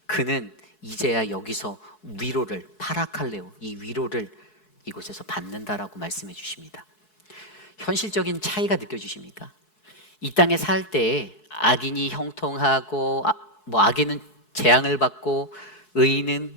그는 이제야 여기서 위로를 파라칼레오 이 위로를 이곳에서 받는다라고 말씀해 주십니다. 현실적인 차이가 느껴지십니까? 이 땅에 살 때 악인이 형통하고 악인은 재앙을 받고 의인은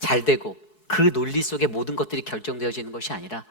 잘 되고 그 논리 속에 모든 것들이 결정되어지는 것이 아니라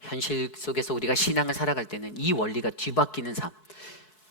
현실 속에서 우리가 신앙을 살아갈 때는 이 원리가 뒤바뀌는 삶,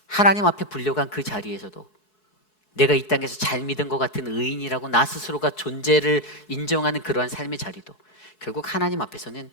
하나님 앞에 불려간 그 자리에서도 내가 이 땅에서 잘 믿은 것 같은 의인이라고 나 스스로가 존재를 인정하는 그러한 삶의 자리도 결국 하나님 앞에서는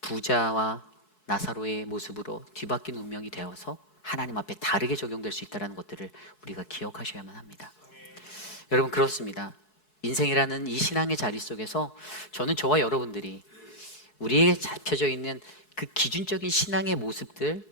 부자와 나사로의 모습으로 뒤바뀐 운명이 되어서 하나님 앞에 다르게 적용될 수 있다는 것들을 우리가 기억하셔야만 합니다. 여러분 그렇습니다. 인생이라는 이 신앙의 자리 속에서 저는 저와 여러분들이 우리에게 잡혀져 있는 그 기준적인 신앙의 모습들,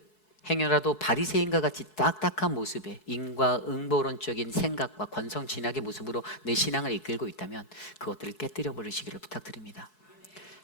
행여라도 바리새인과 같이 딱딱한 모습의 인과응보론적인 생각과 권성진학의 모습으로 내 신앙을 이끌고 있다면 그것들을 깨뜨려 버리시기를 부탁드립니다.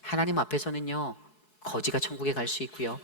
하나님 앞에서는요 거지가 천국에 갈 수 있고요,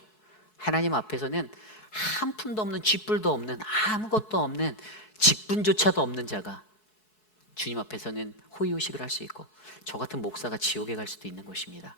하나님 앞에서는 한 푼도 없는 쥐뿔도 없는 아무것도 없는 직분조차도 없는 자가 주님 앞에서는 호의호식을 할 수 있고 저 같은 목사가 지옥에 갈 수도 있는 것입니다.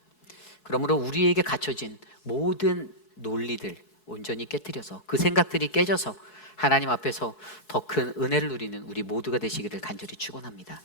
그러므로 우리에게 갖춰진 모든 논리들 온전히 깨뜨려서 그 생각들이 깨져서 하나님 앞에서 더 큰 은혜를 누리는 우리 모두가 되시기를 간절히 축원합니다.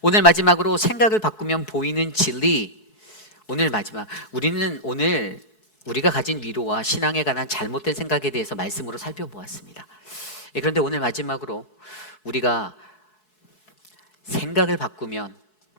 오늘 마지막으로 생각을 바꾸면 보이는 진리. 오늘 마지막 우리는 오늘 우리가 가진 위로와 신앙에 관한 잘못된 생각에 대해서 말씀으로 살펴보았습니다. 그런데 오늘 마지막으로 우리가 생각을 바꾸면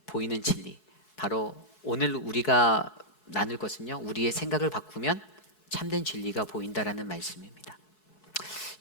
보이는 진리, 바로 오늘 우리가 나눌 것은요 우리의 생각을 바꾸면 참된 진리가 보인다라는 말씀입니다.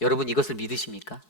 여러분 이것을 믿으십니까?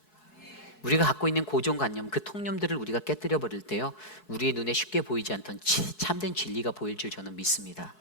우리가 갖고 있는 고정관념, 그 통념들을 우리가 깨뜨려 버릴 때요 우리의 눈에 쉽게 보이지 않던 참된 진리가 보일 줄 저는 믿습니다.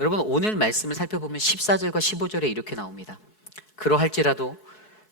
여러분 오늘 말씀을 살펴보면 14절과 15절에 이렇게 나옵니다. 그러할지라도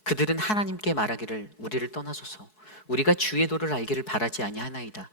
그들은 하나님께 말하기를 우리를 떠나소서 우리가 주의 도를 알기를 바라지 아니하나이다.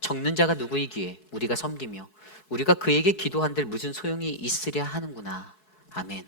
적는 자가 누구이기에 우리가 섬기며 우리가 그에게 기도한들 무슨 소용이 있으랴 하는구나. 아멘.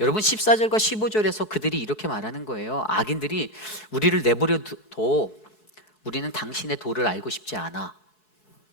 여러분 14절과 15절에서 그들이 이렇게 말하는 거예요. 악인들이 우리를 내버려둬 우리는 당신의 도를 알고 싶지 않아.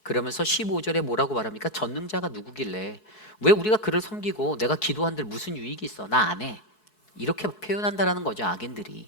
그러면서 15절에 뭐라고 말합니까? 전능자가 누구길래 왜 우리가 그를 섬기고 내가 기도한들 무슨 유익이 있어? 나 안 해. 이렇게 표현한다라는 거죠 악인들이.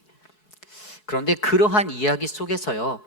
그런데 그러한 이야기 속에서요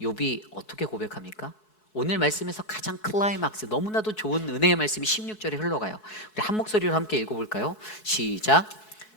욥이 어떻게 고백합니까? 오늘 말씀에서 가장 클라이막스 너무나도 좋은 은혜의 말씀이 16절에 흘러가요. 우리 한 목소리로 함께 읽어볼까요? 시작.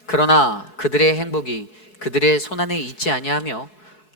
그러나 그들의 행복이 그들의 손안에 있지 아니하며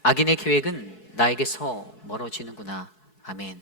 악인의 계획은 나에게서 멀어지는구나. 아멘.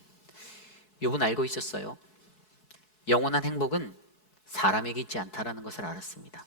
욥은 알고 있었어요. 영원한 행복은 사람에게 있지 않다라는 것을 알았습니다.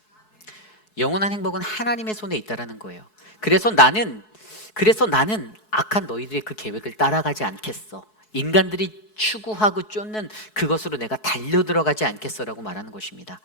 영원한 행복은 하나님의 손에 있다라는 거예요. 그래서 나는 악한 너희들의 그 계획을 따라가지 않겠어. 인간들이 추구하고 쫓는 그것으로 내가 달려들어가지 않겠어라고 말하는 것입니다.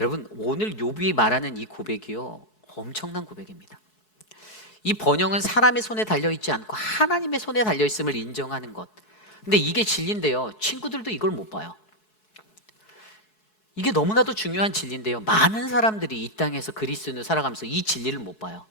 여러분 오늘 욥이 말하는 이 고백이요 엄청난 고백입니다. 이 번영은 사람의 손에 달려있지 않고 하나님의 손에 달려있음을 인정하는 것. 근데 이게 진리인데요 친구들도 이걸 못 봐요. 이게 너무나도 중요한 진리인데요 많은 사람들이 이 땅에서 그리스도인을 살아가면서 이 진리를 못 봐요.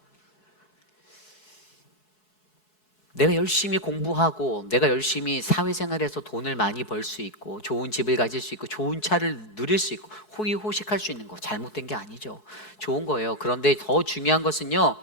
내가 열심히 공부하고 내가 열심히 사회생활에서 돈을 많이 벌 수 있고 좋은 집을 가질 수 있고 좋은 차를 누릴 수 있고 호의호식할 수 있는 거 잘못된 게 아니죠. 좋은 거예요. 그런데 더 중요한 것은요,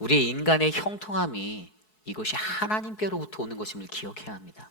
우리의 인간의 형통함이 이것이 하나님께로부터 오는 것임을 기억해야 합니다.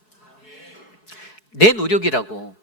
내 노력이라고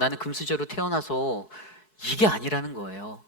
나는 금수저로 태어나서 이게 아니라는 거예요.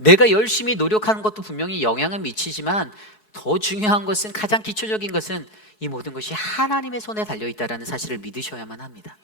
내가 열심히 노력하는 것도 분명히 영향을 미치지만 더 중요한 것은, 가장 기초적인 것은 이 모든 것이 하나님의 손에 달려있다는 사실을 믿으셔야만 합니다.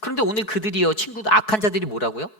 그런데 오늘 그들이요, 친구들, 악한 자들이 뭐라고요?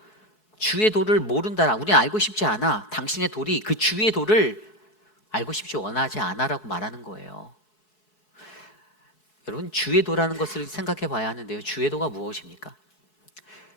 주의 도를 모른다라. 우리는 알고 싶지 않아. 당신의 돌이 그 주의 도를 알고 싶지 원하지 않아라고 말하는 거예요. 여러분, 주의 도라는 것을 생각해 봐야 하는데요, 주의 도가 무엇입니까?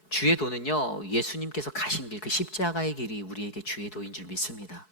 주의 도는요, 예수님께서 가신 길, 그 십자가의 길이 우리에게 주의 도인 줄 믿습니다.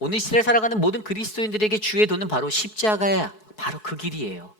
오늘 시대를 살아가는 모든 그리스도인들에게 주의 도는 바로 십자가야. 바로 그 길이에요.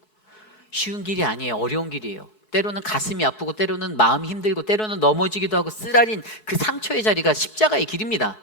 쉬운 길이 아니에요. 어려운 길이에요. 때로는 가슴이 아프고 때로는 마음이 힘들고 때로는 넘어지기도 하고 쓰라린 그 상처의 자리가 십자가의 길입니다.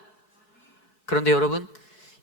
그런데 여러분,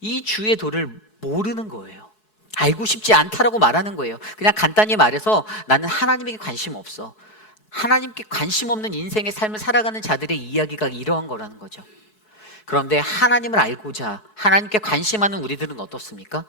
이 주의 도를 모르는 거예요. 알고 싶지 않다라고 말하는 거예요. 그냥 간단히 말해서 나는 하나님에게 관심 없어. 하나님께 관심 없는 인생의 삶을 살아가는 자들의 이야기가 이러한 거라는 거죠. 그런데 하나님을 알고자 하나님께 관심하는 우리들은 어떻습니까?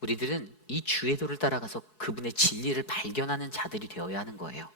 우리들은 이 주의 도를 따라가서 그분의 진리를 발견하는 자들이 되어야 하는 거예요.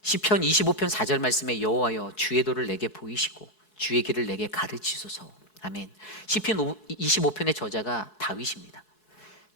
시편 25편 4절 말씀에 여호와여 주의 도를 내게 보이시고 주의 길을 내게 가르치소서. 아멘. 시편 25편의 저자가 다윗입니다.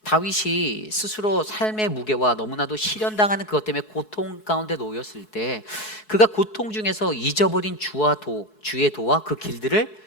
다윗이 스스로 삶의 무게와 너무나도 실현당하는 그것 때문에 고통 가운데 놓였을 때 그가 고통 중에서 잊어버린 주와 주의 도와 그 길들을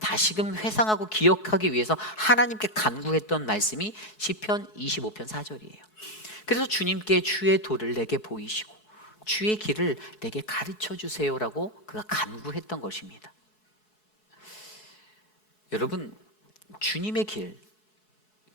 다시금 회상하고 기억하기 위해서 하나님께 간구했던 말씀이 시편 25편 4절이에요. 그래서 주님께 주의 도를 내게 보이시고 주의 길을 내게 가르쳐 주세요라고 그가 간구했던 것입니다. 여러분, 주님의 길,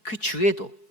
그 주의 도,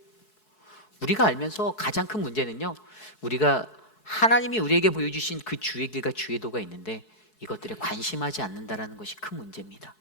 우리가 알면서 가장 큰 문제는요, 우리가 하나님이 우리에게 보여주신 그 주의 길과 주의 도가 있는데 이것들에 관심하지 않는다는 것이 큰 문제입니다.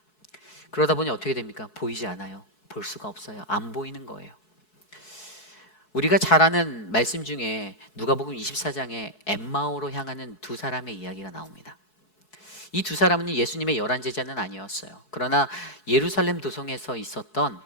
그러다 보니 어떻게 됩니까? 보이지 않아요. 볼 수가 없어요. 안 보이는 거예요. 우리가 잘 아는 말씀 중에 누가복음 24장에 엠마오로 향하는 두 사람의 이야기가 나옵니다. 이 두 사람은 예수님의 11제자는 아니었어요. 그러나 예루살렘 도성에서 있었던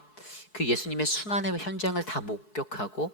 그 예수님의 순환의 현장을 다 목격하고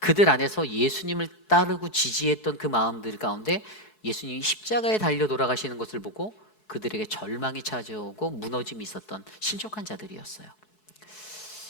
그들 안에서 예수님을 따르고 지지했던 그 마음들 가운데 예수님이 십자가에 달려 돌아가시는 것을 보고 그들에게 절망이 찾아오고 무너짐이 있었던 신족한 자들이었어요.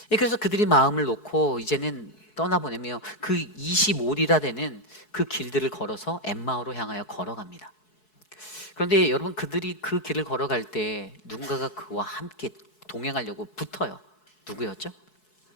그래서 그들이 마음을 놓고 이제는 떠나보내며 그 25리라 되는 그 길들을 걸어서 엠마오로 향하여 걸어갑니다. 그런데 여러분, 그들이 그 길을 걸어갈 때 누군가가 그와 함께 동행하려고 붙어요. 누구였죠?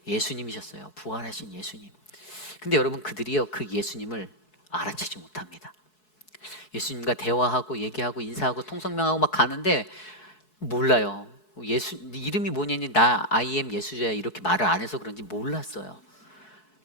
예수님이셨어요. 부활하신 예수님. 근데 여러분, 그들이요, 그 예수님을 알아채지 못합니다. 예수님과 대화하고 얘기하고 인사하고 통성명하고 막 가는데 몰라요. 예수 이름이 뭐냐니 나 I am 예수자야 이렇게 말을 안 해서 그런지 몰랐어요.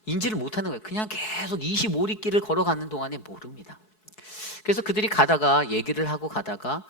인지를 못하는 거예요. 그냥 계속 25리 길을 걸어가는 동안에 모릅니다. 그래서 그들이 가다가 얘기를 하고 가다가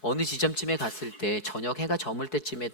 어느 지점쯤에 갔을 때 저녁 해가 저물 때쯤에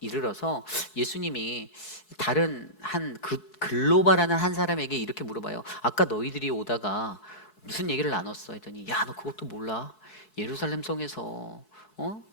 이르러서 예수님이 다른 한 글로바라는 한 사람에게 이렇게 물어봐요. 아까 너희들이 오다가 무슨 얘기를 나눴어? 했더니 야, 너 그것도 몰라? 예루살렘 성에서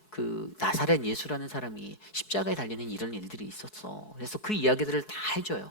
그 나사렛 예수라는 사람이 십자가에 달리는 이런 일들이 있었어. 그래서 그 이야기들을 다 해줘요.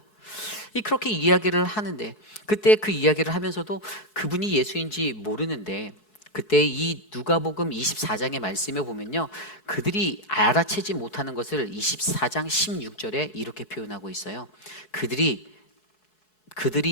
그렇게 이야기를 하는데 그때 그 이야기를 하면서도 그분이 예수인지 모르는데 그때 이 누가복음 24장의 말씀에 보면요, 그들이 알아채지 못하는 것을 24장 16절에 이렇게 표현하고 있어요. 그들이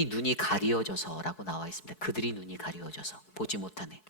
눈이 가리워져서라고 나와 있습니다. 그들이 눈이 가리워져서 보지 못하네.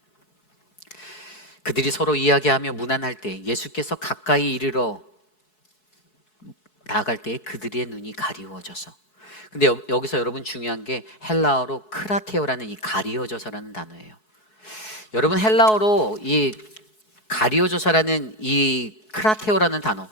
그들이 서로 이야기하며 무난할 때 예수께서 가까이 이르러 나아갈 때 그들의 눈이 가리워져서. 근데 여기서 여러분 중요한 게 헬라어로 크라테오라는 이 가리워져서라는 단어예요. 여러분, 헬라어로 이 가리워져서라는 이 크라테오라는 단어,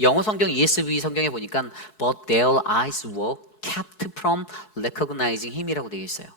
영어 성경 ESV 성경에 보니까 But their eyes were kept from recognizing him이라고 되어 있어요.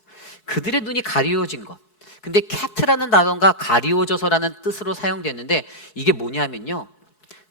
그들의 눈이 가리워진 것. 근데 kept라는 단어가 가리워져서라는 뜻으로 사용되는데 이게 뭐냐면요,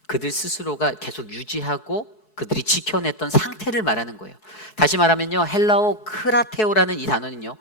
그들 스스로가 계속 유지하고 그들이 지켜냈던 상태를 말하는 거예요. 다시 말하면요, 헬라어 크라테오라는 이 단어는요,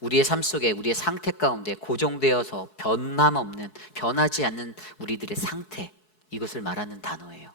우리의 삶 속에 우리의 상태 가운데 고정되어서 변함없는, 변하지 않는 우리들의 상태, 이것을 말하는 단어예요.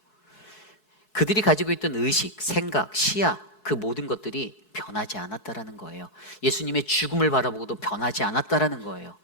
그들이 가지고 있던 의식, 생각, 시야, 그 모든 것들이 변하지 않았다라는 거예요. 예수님의 죽음을 바라보고도 변하지 않았다라는 거예요.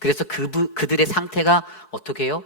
그래서 그들의 상태가 어떻게 해요?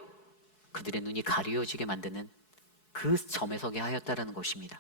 그들의 눈이 가리워지게 만드는 그 점에 서게 하였다라는 것입니다.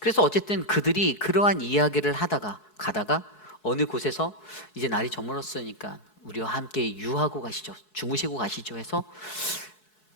그래서 어쨌든 그들이 그러한 이야기를 가다가 어느 곳에서 이제 날이 저물었으니까 우리와 함께 유하고 가시죠, 주무시고 가시죠 해서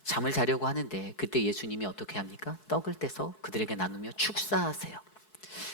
잠을 자려고 하는데, 그때 예수님이 어떻게 합니까? 떡을 떼서 그들에게 나누며 축사하세요.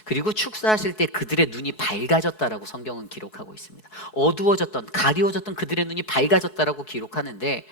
그리고 축사하실 때 그들의 눈이 밝아졌다라고 성경은 기록하고 있습니다. 어두워졌던, 가리워졌던 그들의 눈이 밝아졌다라고 기록하는데,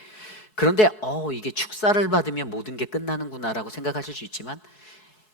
그런데 이게 축사를 받으면 모든 게 끝나는구나라고 생각하실 수 있지만,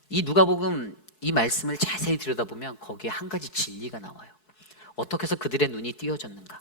이 누가복음 이 말씀을 자세히 들여다보면 거기에 한 가지 진리가 나와요. 어떻게 해서 그들의 눈이 띄어졌는가?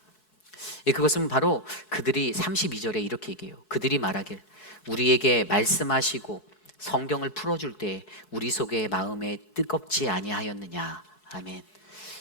그것은 바로 그들이 32절에 이렇게 얘기해요. 그들이 말하길, 우리에게 말씀하시고 성경을 풀어줄 때 우리 속의 마음에 뜨겁지 아니하였느냐. 아멘.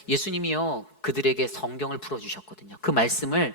예수님이요, 그들에게 성경을 풀어주셨거든요. 그 말씀을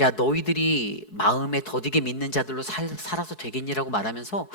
야, 너희들이 마음에 더디게 믿는 자들로 살아서 되겠니라고 말하면서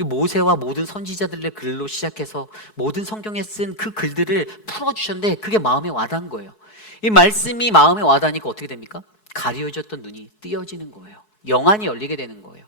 모세와 모든 선지자들의 글로 시작해서 모든 성경에 쓴 그 글들을 풀어주셨는데, 그게 마음에 와닿은 거예요. 이 말씀이 마음에 와닿으니까 어떻게 됩니까? 가려졌던 눈이 띄어지는 거예요. 영안이 열리게 되는 거예요.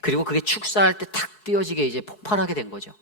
그리고 그게 축사할 때 탁 띄어지게 이제 폭발하게 된 거죠.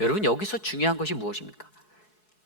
여러분, 여기서 중요한 것이 무엇입니까?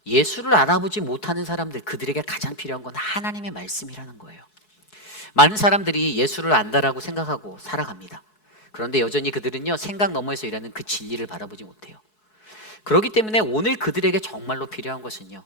예수를 알아보지 못하는 사람들, 그들에게 가장 필요한 건 하나님의 말씀이라는 거예요. 많은 사람들이 예수를 안다라고 생각하고 살아갑니다. 그런데 여전히 그들은요, 생각 너머에서 일하는 그 진리를 바라보지 못해요. 그렇기 때문에 오늘 그들에게 정말로 필요한 것은요,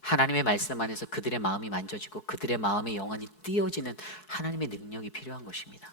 하나님의 말씀 안에서 그들의 마음이 만져지고 그들의 마음의 영안이 띄어지는 하나님의 능력이 필요한 것입니다.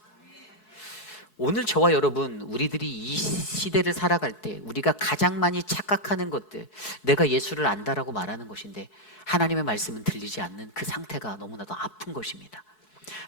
오늘 저와 여러분, 우리들이 이 시대를 살아갈 때 우리가 가장 많이 착각하는 것들, 내가 예수를 안다라고 말하는 것인데 하나님의 말씀은 들리지 않는 그 상태가 너무나도 아픈 것입니다.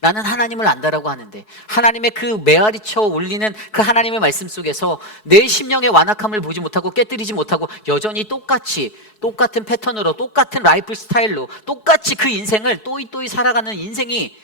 나는 하나님을 안다라고 하는데 하나님의 그 메아리쳐 울리는 그 하나님의 말씀 속에서 내 심령의 완악함을 보지 못하고 깨뜨리지 못하고 여전히 똑같은 패턴으로, 똑같은 라이프 스타일로 똑같이 그 인생을 또이또이 살아가는 인생이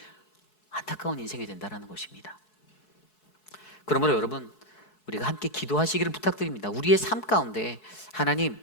안타까운 인생이 된다는 것입니다. 그러므로 여러분, 우리가 함께 기도하시기를 부탁드립니다. 우리의 삶 가운데 하나님,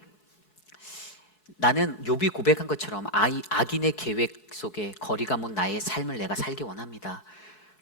나는 욥이 고백한 것처럼 악인의 계획 속에 거리가 먼 나의 삶을 내가 살기 원합니다.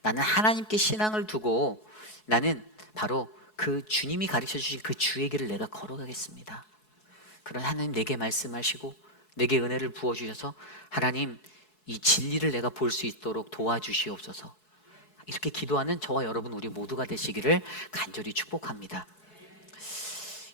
나는 하나님께 신앙을 두고 나는 바로 그 주님이 가르쳐 주신 그 주의 길을 내가 걸어가겠습니다. 그런 하나님, 내게 말씀하시고 내게 은혜를 부어주셔서 하나님, 이 진리를 내가 볼 수 있도록 도와주시옵소서. 이렇게 기도하는 저와 여러분, 우리 모두가 되시기를 간절히 축복합니다.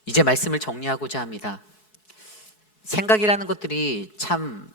이제 말씀을 정리하고자 합니다. 생각이라는 것들이 참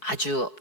아주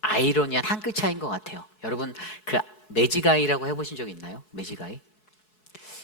아이러니한 한 끗 차이인 것 같아요. 여러분, 그 매지가이라고 해보신 적 있나요?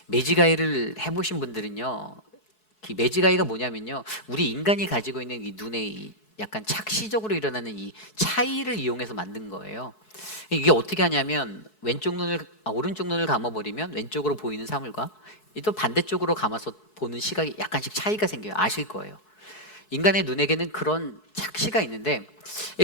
매지가이를 해보신 분들은요, 이 매지가이가 뭐냐면요, 우리 인간이 가지고 있는 이 눈의 약간 착시적으로 일어나는 이 차이를 이용해서 만든 거예요. 이게 어떻게 하냐면 오른쪽 눈을 감아버리면 왼쪽으로 보이는 사물과 또 반대쪽으로 감아서 보는 시각이 약간씩 차이가 생겨요. 아실 거예요. 인간의 눈에게는 그런 착시가 있는데,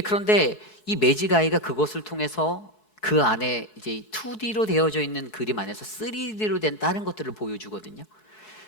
그런데 이 매지가이가 그것을 통해서 그 안에 이제 2D로 되어져 있는 그림 안에서 3D로 된 다른 것들을 보여주거든요.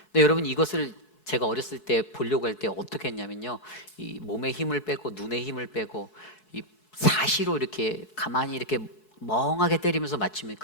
근데 여러분, 이것을 제가 어렸을 때 보려고 할 때 어떻게 했냐면요, 이 몸에 힘을 빼고 눈에 힘을 빼고 이 사시로 이렇게 가만히 이렇게 멍하게 때리면서 맞추면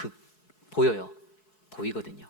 보이거든요.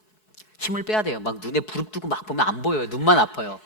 힘을 빼야 돼요. 막 눈에 부릅뜨고 막 보면 안 보여요. 눈만 아파요.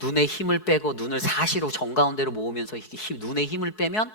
눈에 힘을 빼고 눈을 사시로 정가운데로 모으면서 눈에 힘을 빼면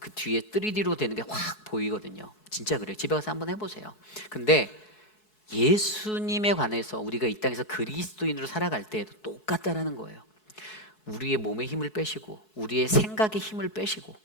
그 뒤에 3D로 되는 게 확 보이거든요. 진짜 그래요. 집에 가서 한번 해보세요. 근데 예수님에 관해서 우리가 이 땅에서 그리스도인으로 살아갈 때에도 똑같다라는 거예요. 우리의 몸에 힘을 빼시고 우리의 생각에 힘을 빼시고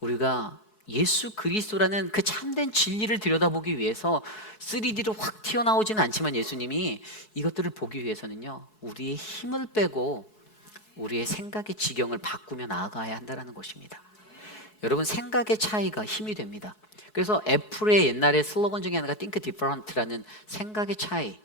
우리가 예수 그리스도라는 그 참된 진리를 들여다보기 위해서 3D로 확 튀어나오지는 않지만 예수님이 이것들을 보기 위해서는요, 우리의 힘을 빼고 우리의 생각의 지경을 바꾸며 나아가야 한다는 것입니다. 여러분, 생각의 차이가 힘이 됩니다. 그래서 애플의 옛날에 슬로건 중에 하나가 Think Different라는 생각의 차이,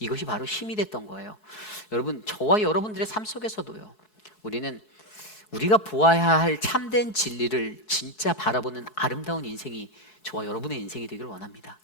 이것이 바로 힘이 됐던 거예요. 여러분, 저와 여러분들의 삶 속에서도요, 우리는 우리가 보아야 할 참된 진리를 진짜 바라보는 아름다운 인생이 저와 여러분의 인생이 되길 원합니다.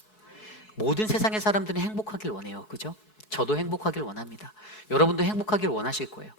모든 세상의 사람들은 행복하길 원해요. 그죠? 저도 행복하길 원합니다. 여러분도 행복하길 원하실 거예요.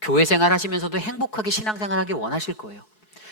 교회 생활 하시면서도 행복하게 신앙생활 하길 원하실 거예요.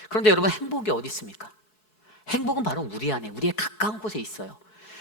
그런데 여러분, 행복이 어디 있습니까? 행복은 바로 우리 안에, 우리의 가까운 곳에 있어요.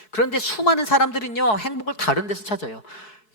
그런데 수많은 사람들은요, 행복을 다른 데서 찾아요.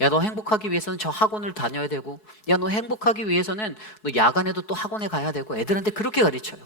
야, 너 행복하기 위해서는 저 학원을 다녀야 되고, 야, 너 행복하기 위해서는 너 야간에도 또 학원에 가야 되고, 애들한테 그렇게 가르쳐요.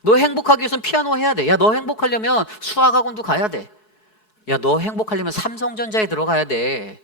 너 행복하기 위해서는 피아노 해야 돼. 야, 너 행복하려면 수학학원도 가야 돼. 야, 너 행복하려면 삼성전자에 들어가야 돼.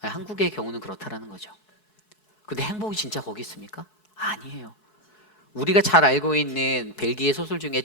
한국의 경우는 그렇다라는 거죠. 근데 행복이 진짜 거기 있습니까? 아니에요. 우리가 잘 알고 있는 벨기에 소설 중에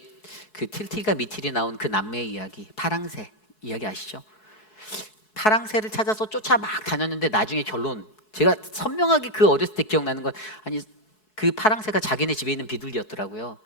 그 틸티가 미틸이 나온 그 남매의 이야기, 파랑새 이야기 아시죠? 파랑새를 찾아서 쫓아 막 다녔는데 나중에 결론, 제가 선명하게 그 어렸을 때 기억나는 건, 아니, 그 파랑새가 자기네 집에 있는 비둘기였더라고요.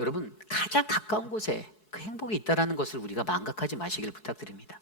여러분, 가장 가까운 곳에 그 행복이 있다는 것을 우리가 망각하지 마시길 부탁드립니다.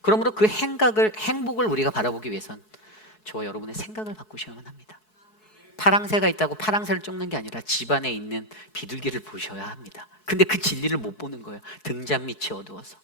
그러므로 그 행복을 우리가 바라보기 위해선 저와 여러분의 생각을 바꾸셔야만 합니다. 파랑새가 있다고 파랑새를 쫓는 게 아니라 집안에 있는 비둘기를 보셔야 합니다. 근데 그 진리를 못 보는 거예요. 등잔 밑이 어두워서.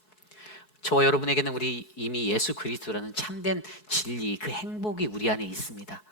저와 여러분에게는 우리 이미 예수 그리스도라는 참된 진리, 그 행복이 우리 안에 있습니다.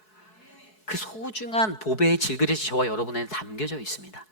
그 소중한 보배의 질그릇이 저와 여러분에는 담겨져 있습니다.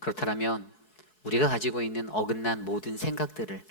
그렇다면 우리가 가지고 있는 어긋난 모든 생각을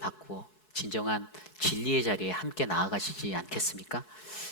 바꾸어 진정한 진리의 자리에 함께 나아가시지 않겠습니까?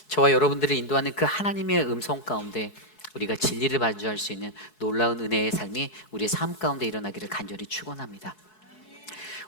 저와 여러분들을 인도하는 그 하나님의 음성 가운데 우리가 진리를 마주할 수 있는 놀라운 은혜의 삶이 우리의 삶 가운데 일어나기를 간절히 축원합니다.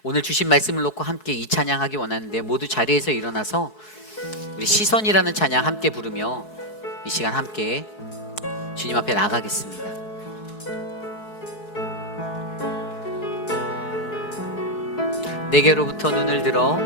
오늘 주신 말씀을 놓고 함께 이 찬양하기 원하는데, 모두 자리에서 일어나서 우리 시선이라는 찬양 함께 부르며 이 시간 함께 주님 앞에 나가겠습니다. 내게로부터 눈을 들어,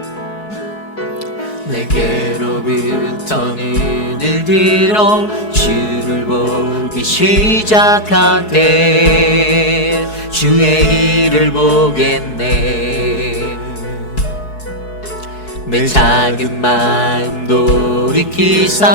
내게로부터 눈을 들어 주를 보기 시작할 때 주의 일을 보겠네. 내 작은 마음 돌이키사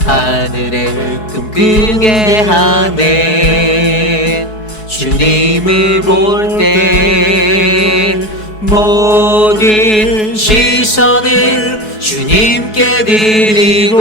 하늘에 꿈꾸게 하네. 주님을 볼 때 모든 시선을 주님께 드리고,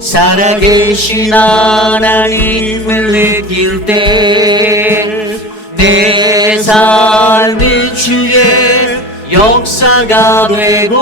살아계신 하나님을 느낄 때 내 삶은 주의 역사가 되고,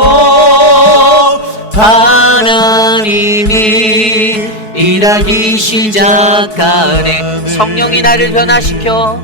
하나님이 일하기 시작하네. 성령이 나를 변화시켜,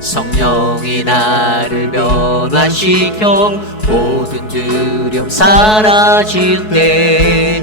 성령이 나를 변화시켜 모든 두려움 사라질 때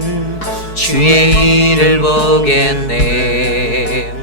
주의 일을 보겠네.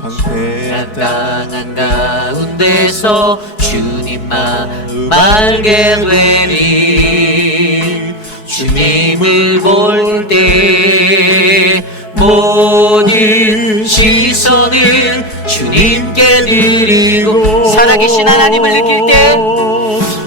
방패한 땅한 가운데서 주님만 알게 되니, 주님을 볼 때 모든 시선을 주님께 드리고, 살아계신 하나님을 느낄 때,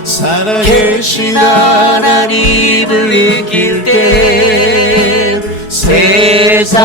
살아계신 하나님을 느낄 때 세상은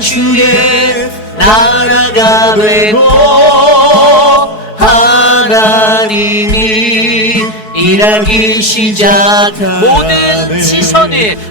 주의 나라가 되고, 하나님이 일하기 시작하네.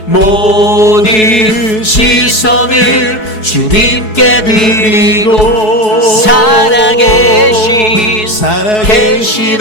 모든 시선을 주님께 드리고, 살아계신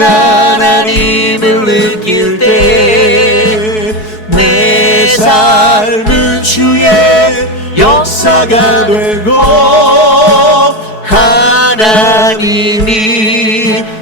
하나님을 느낄 때 내 삶은 주의 역사가 되고, 하나님이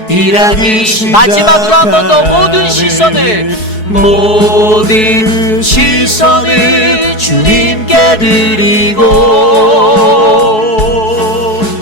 일하기 시작하네. 마지막으로 한 번 더 모든 시선을 주님께 드리고,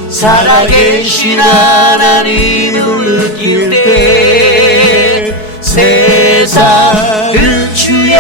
살아계신 하나님을 느낄 때 세상은 주의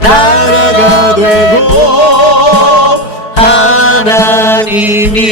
나라가 되고, 하나님이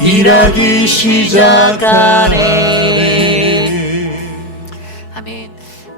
일하기 시작하네.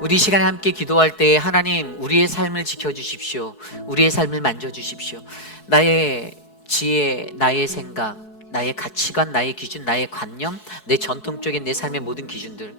우리 이 시간에 함께 기도할 때 하나님 우리의 삶을 지켜주십시오. 우리의 삶을 만져주십시오. 나의 지혜, 나의 생각, 나의 가치관, 나의 기준, 나의 관념, 내 전통적인 내 삶의 모든 기준들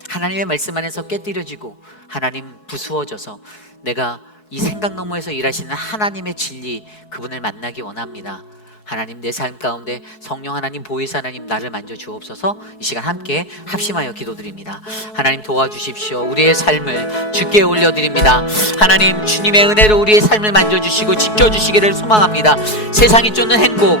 하나님의 말씀 안에서 깨뜨려지고 하나님 부수어져서 내가 이 생각 너머에서 일하시는 하나님의 진리, 그분을 만나기 원합니다. 하나님, 내 삶 가운데 성령 하나님, 보혜사 하나님, 나를 만져 주옵소서. 이 시간 함께 합심하여 기도드립니다. 하나님 도와주십시오. 우리의 삶을 주께 올려드립니다. 하나님, 주님의 은혜로 우리의 삶을 만져주시고 지켜주시기를 소망합니다. 세상이 쫓는 행복,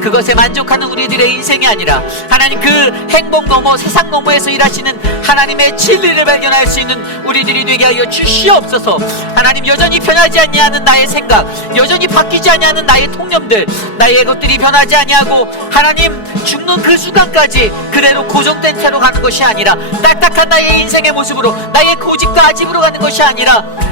그것에 만족하는 우리들의 인생이 아니라 하나님, 그 행복 너머, 세상 너머에서 일하시는 하나님의 진리를 발견할 수 있는 우리들이 되게 하여 주시옵소서. 하나님, 여전히 변하지 아니하는 나의 생각, 여전히 바뀌지 아니하는 나의 통념들, 나의 것들이 변하지 아니하고 하나님, 죽는 그 순간까지 그대로 고정된 채로 가는 것이 아니라 딱딱한 나의 인생의 모습으로, 나의 고집과 아집으로 가는 것이 아니라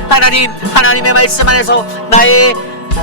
하나님의 말씀 안에서 나의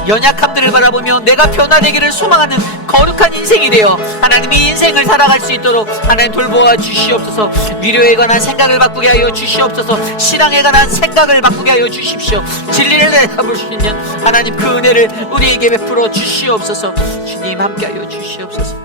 연약함들을 바라보며 내가 변화되기를 소망하는 거룩한 인생이 되어 하나님이 인생을 살아갈 수 있도록 하나님 돌보아 주시옵소서. 위로에 관한 생각을 바꾸게 하여 주시옵소서. 신앙에 관한 생각을 바꾸게 하여 주십시오. 진리를 내다볼 수 있는 하나님, 그 은혜를 우리에게 베풀어 주시옵소서. 주님 함께 하여 주시옵소서.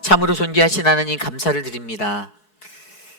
참으로 존귀하신 하나님, 감사를 드립니다.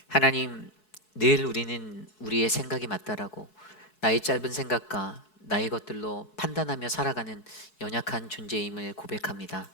하나님, 늘 우리는 우리의 생각이 맞다라고 나의 짧은 생각과 나의 것들로 판단하며 살아가는 연약한 존재임을 고백합니다.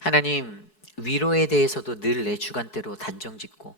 하나님, 위로에 대해서도 늘 내 주관대로 단정짓고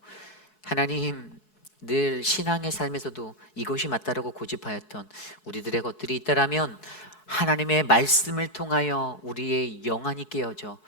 하나님, 늘 신앙의 삶에서도 이것이 맞다라고 고집하였던 우리들의 것들이 있다라면 하나님의 말씀을 통하여 우리의 영안이 깨어져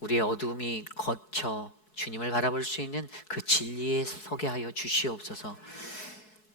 우리의 어두움이 거쳐 주님을 바라볼 수 있는 그 진리에 서게 하여 주시옵소서.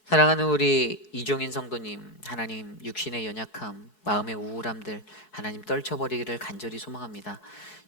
사랑하는 우리 이종인 성도님, 하나님, 육신의 연약함, 마음의 우울함들 하나님 떨쳐버리기를 간절히 소망합니다.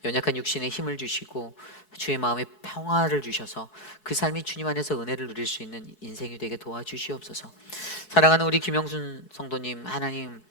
연약한 육신에 힘을 주시고 주의 마음에 평화를 주셔서 그 삶이 주님 안에서 은혜를 누릴 수 있는 인생이 되게 도와주시옵소서. 사랑하는 우리 김영순 성도님, 하나님,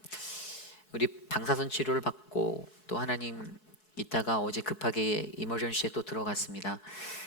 우리 방사선 치료를 받고 또 하나님 이따가 어제 급하게 이머전시에 또 들어갔습니다.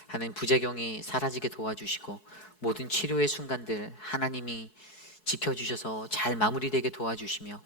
하나님, 부작용이 사라지게 도와주시고 모든 치료의 순간들 하나님이 지켜주셔서 잘 마무리되게 도와주시며,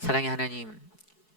사랑의 하나님,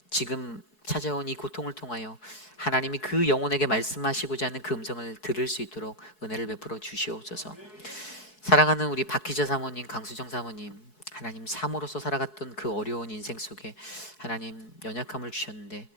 지금 찾아온 이 고통을 통하여 하나님이 그 영혼에게 말씀하시고자 하는 그 음성을 들을 수 있도록 은혜를 베풀어 주시옵소서. 사랑하는 우리 박희자 사모님, 강수정 사모님, 하나님, 사모로서 살아갔던 그 어려운 인생 속에 하나님 연약함을 주셨는데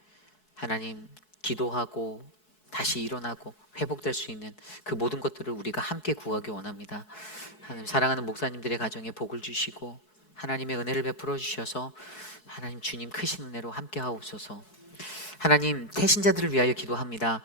하나님, 기도하고 다시 일어나고 회복될 수 있는 그 모든 것들을 우리가 함께 구하기 원합니다. 하나님, 사랑하는 목사님들의 가정에 복을 주시고 하나님의 은혜를 베풀어 주셔서 하나님, 주님 크신 은혜로 함께 하옵소서. 하나님, 태신자들을 위하여 기도합니다.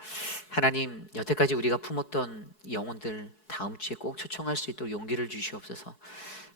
하나님, 여태까지 우리가 품었던 영혼들 다음 주에 꼭 초청할 수 있도록 용기를 주시옵소서.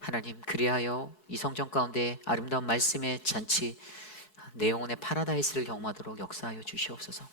하나님, 그리하여 이 성전 가운데 아름다운 말씀의 잔치, 내 영혼의 파라다이스를 경험하도록 역사하여 주시옵소서.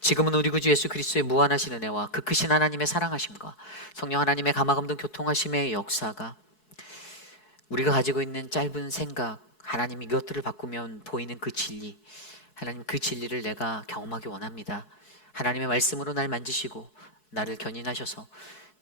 지금은 우리 구주 예수 그리스도의 무한하신 은혜와 그 크신 하나님의 사랑하심과 성령 하나님의 감화감동 교통하심의 역사가 우리가 가지고 있는 짧은 생각, 하나님 이것들을 바꾸면 보이는 그 진리, 하나님 그 진리를 내가 경험하기 원합니다. 하나님의 말씀으로 날 만지시고 나를 견인하셔서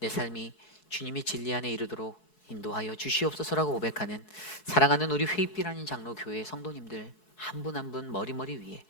내 삶이 주님의 진리 안에 이르도록 인도하여 주시옵소서라고 고백하는 사랑하는 우리 회입비라는 장로교회 성도님들 한 분 한 분 머리머리 위에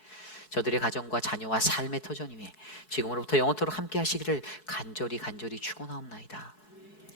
저들의 가정과 자녀와 삶의 터전 위에 지금으로부터 영원토록 함께 하시기를 간절히 축원하옵나이다.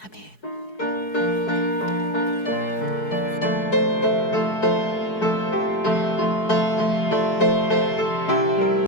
아멘.